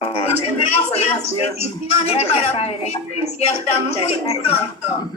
Muchas gracias, bendiciones para ustedes y hasta muy pronto.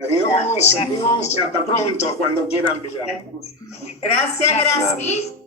Adiós, adiós, hasta pronto, cuando quieran, ya. Gracias, gracias.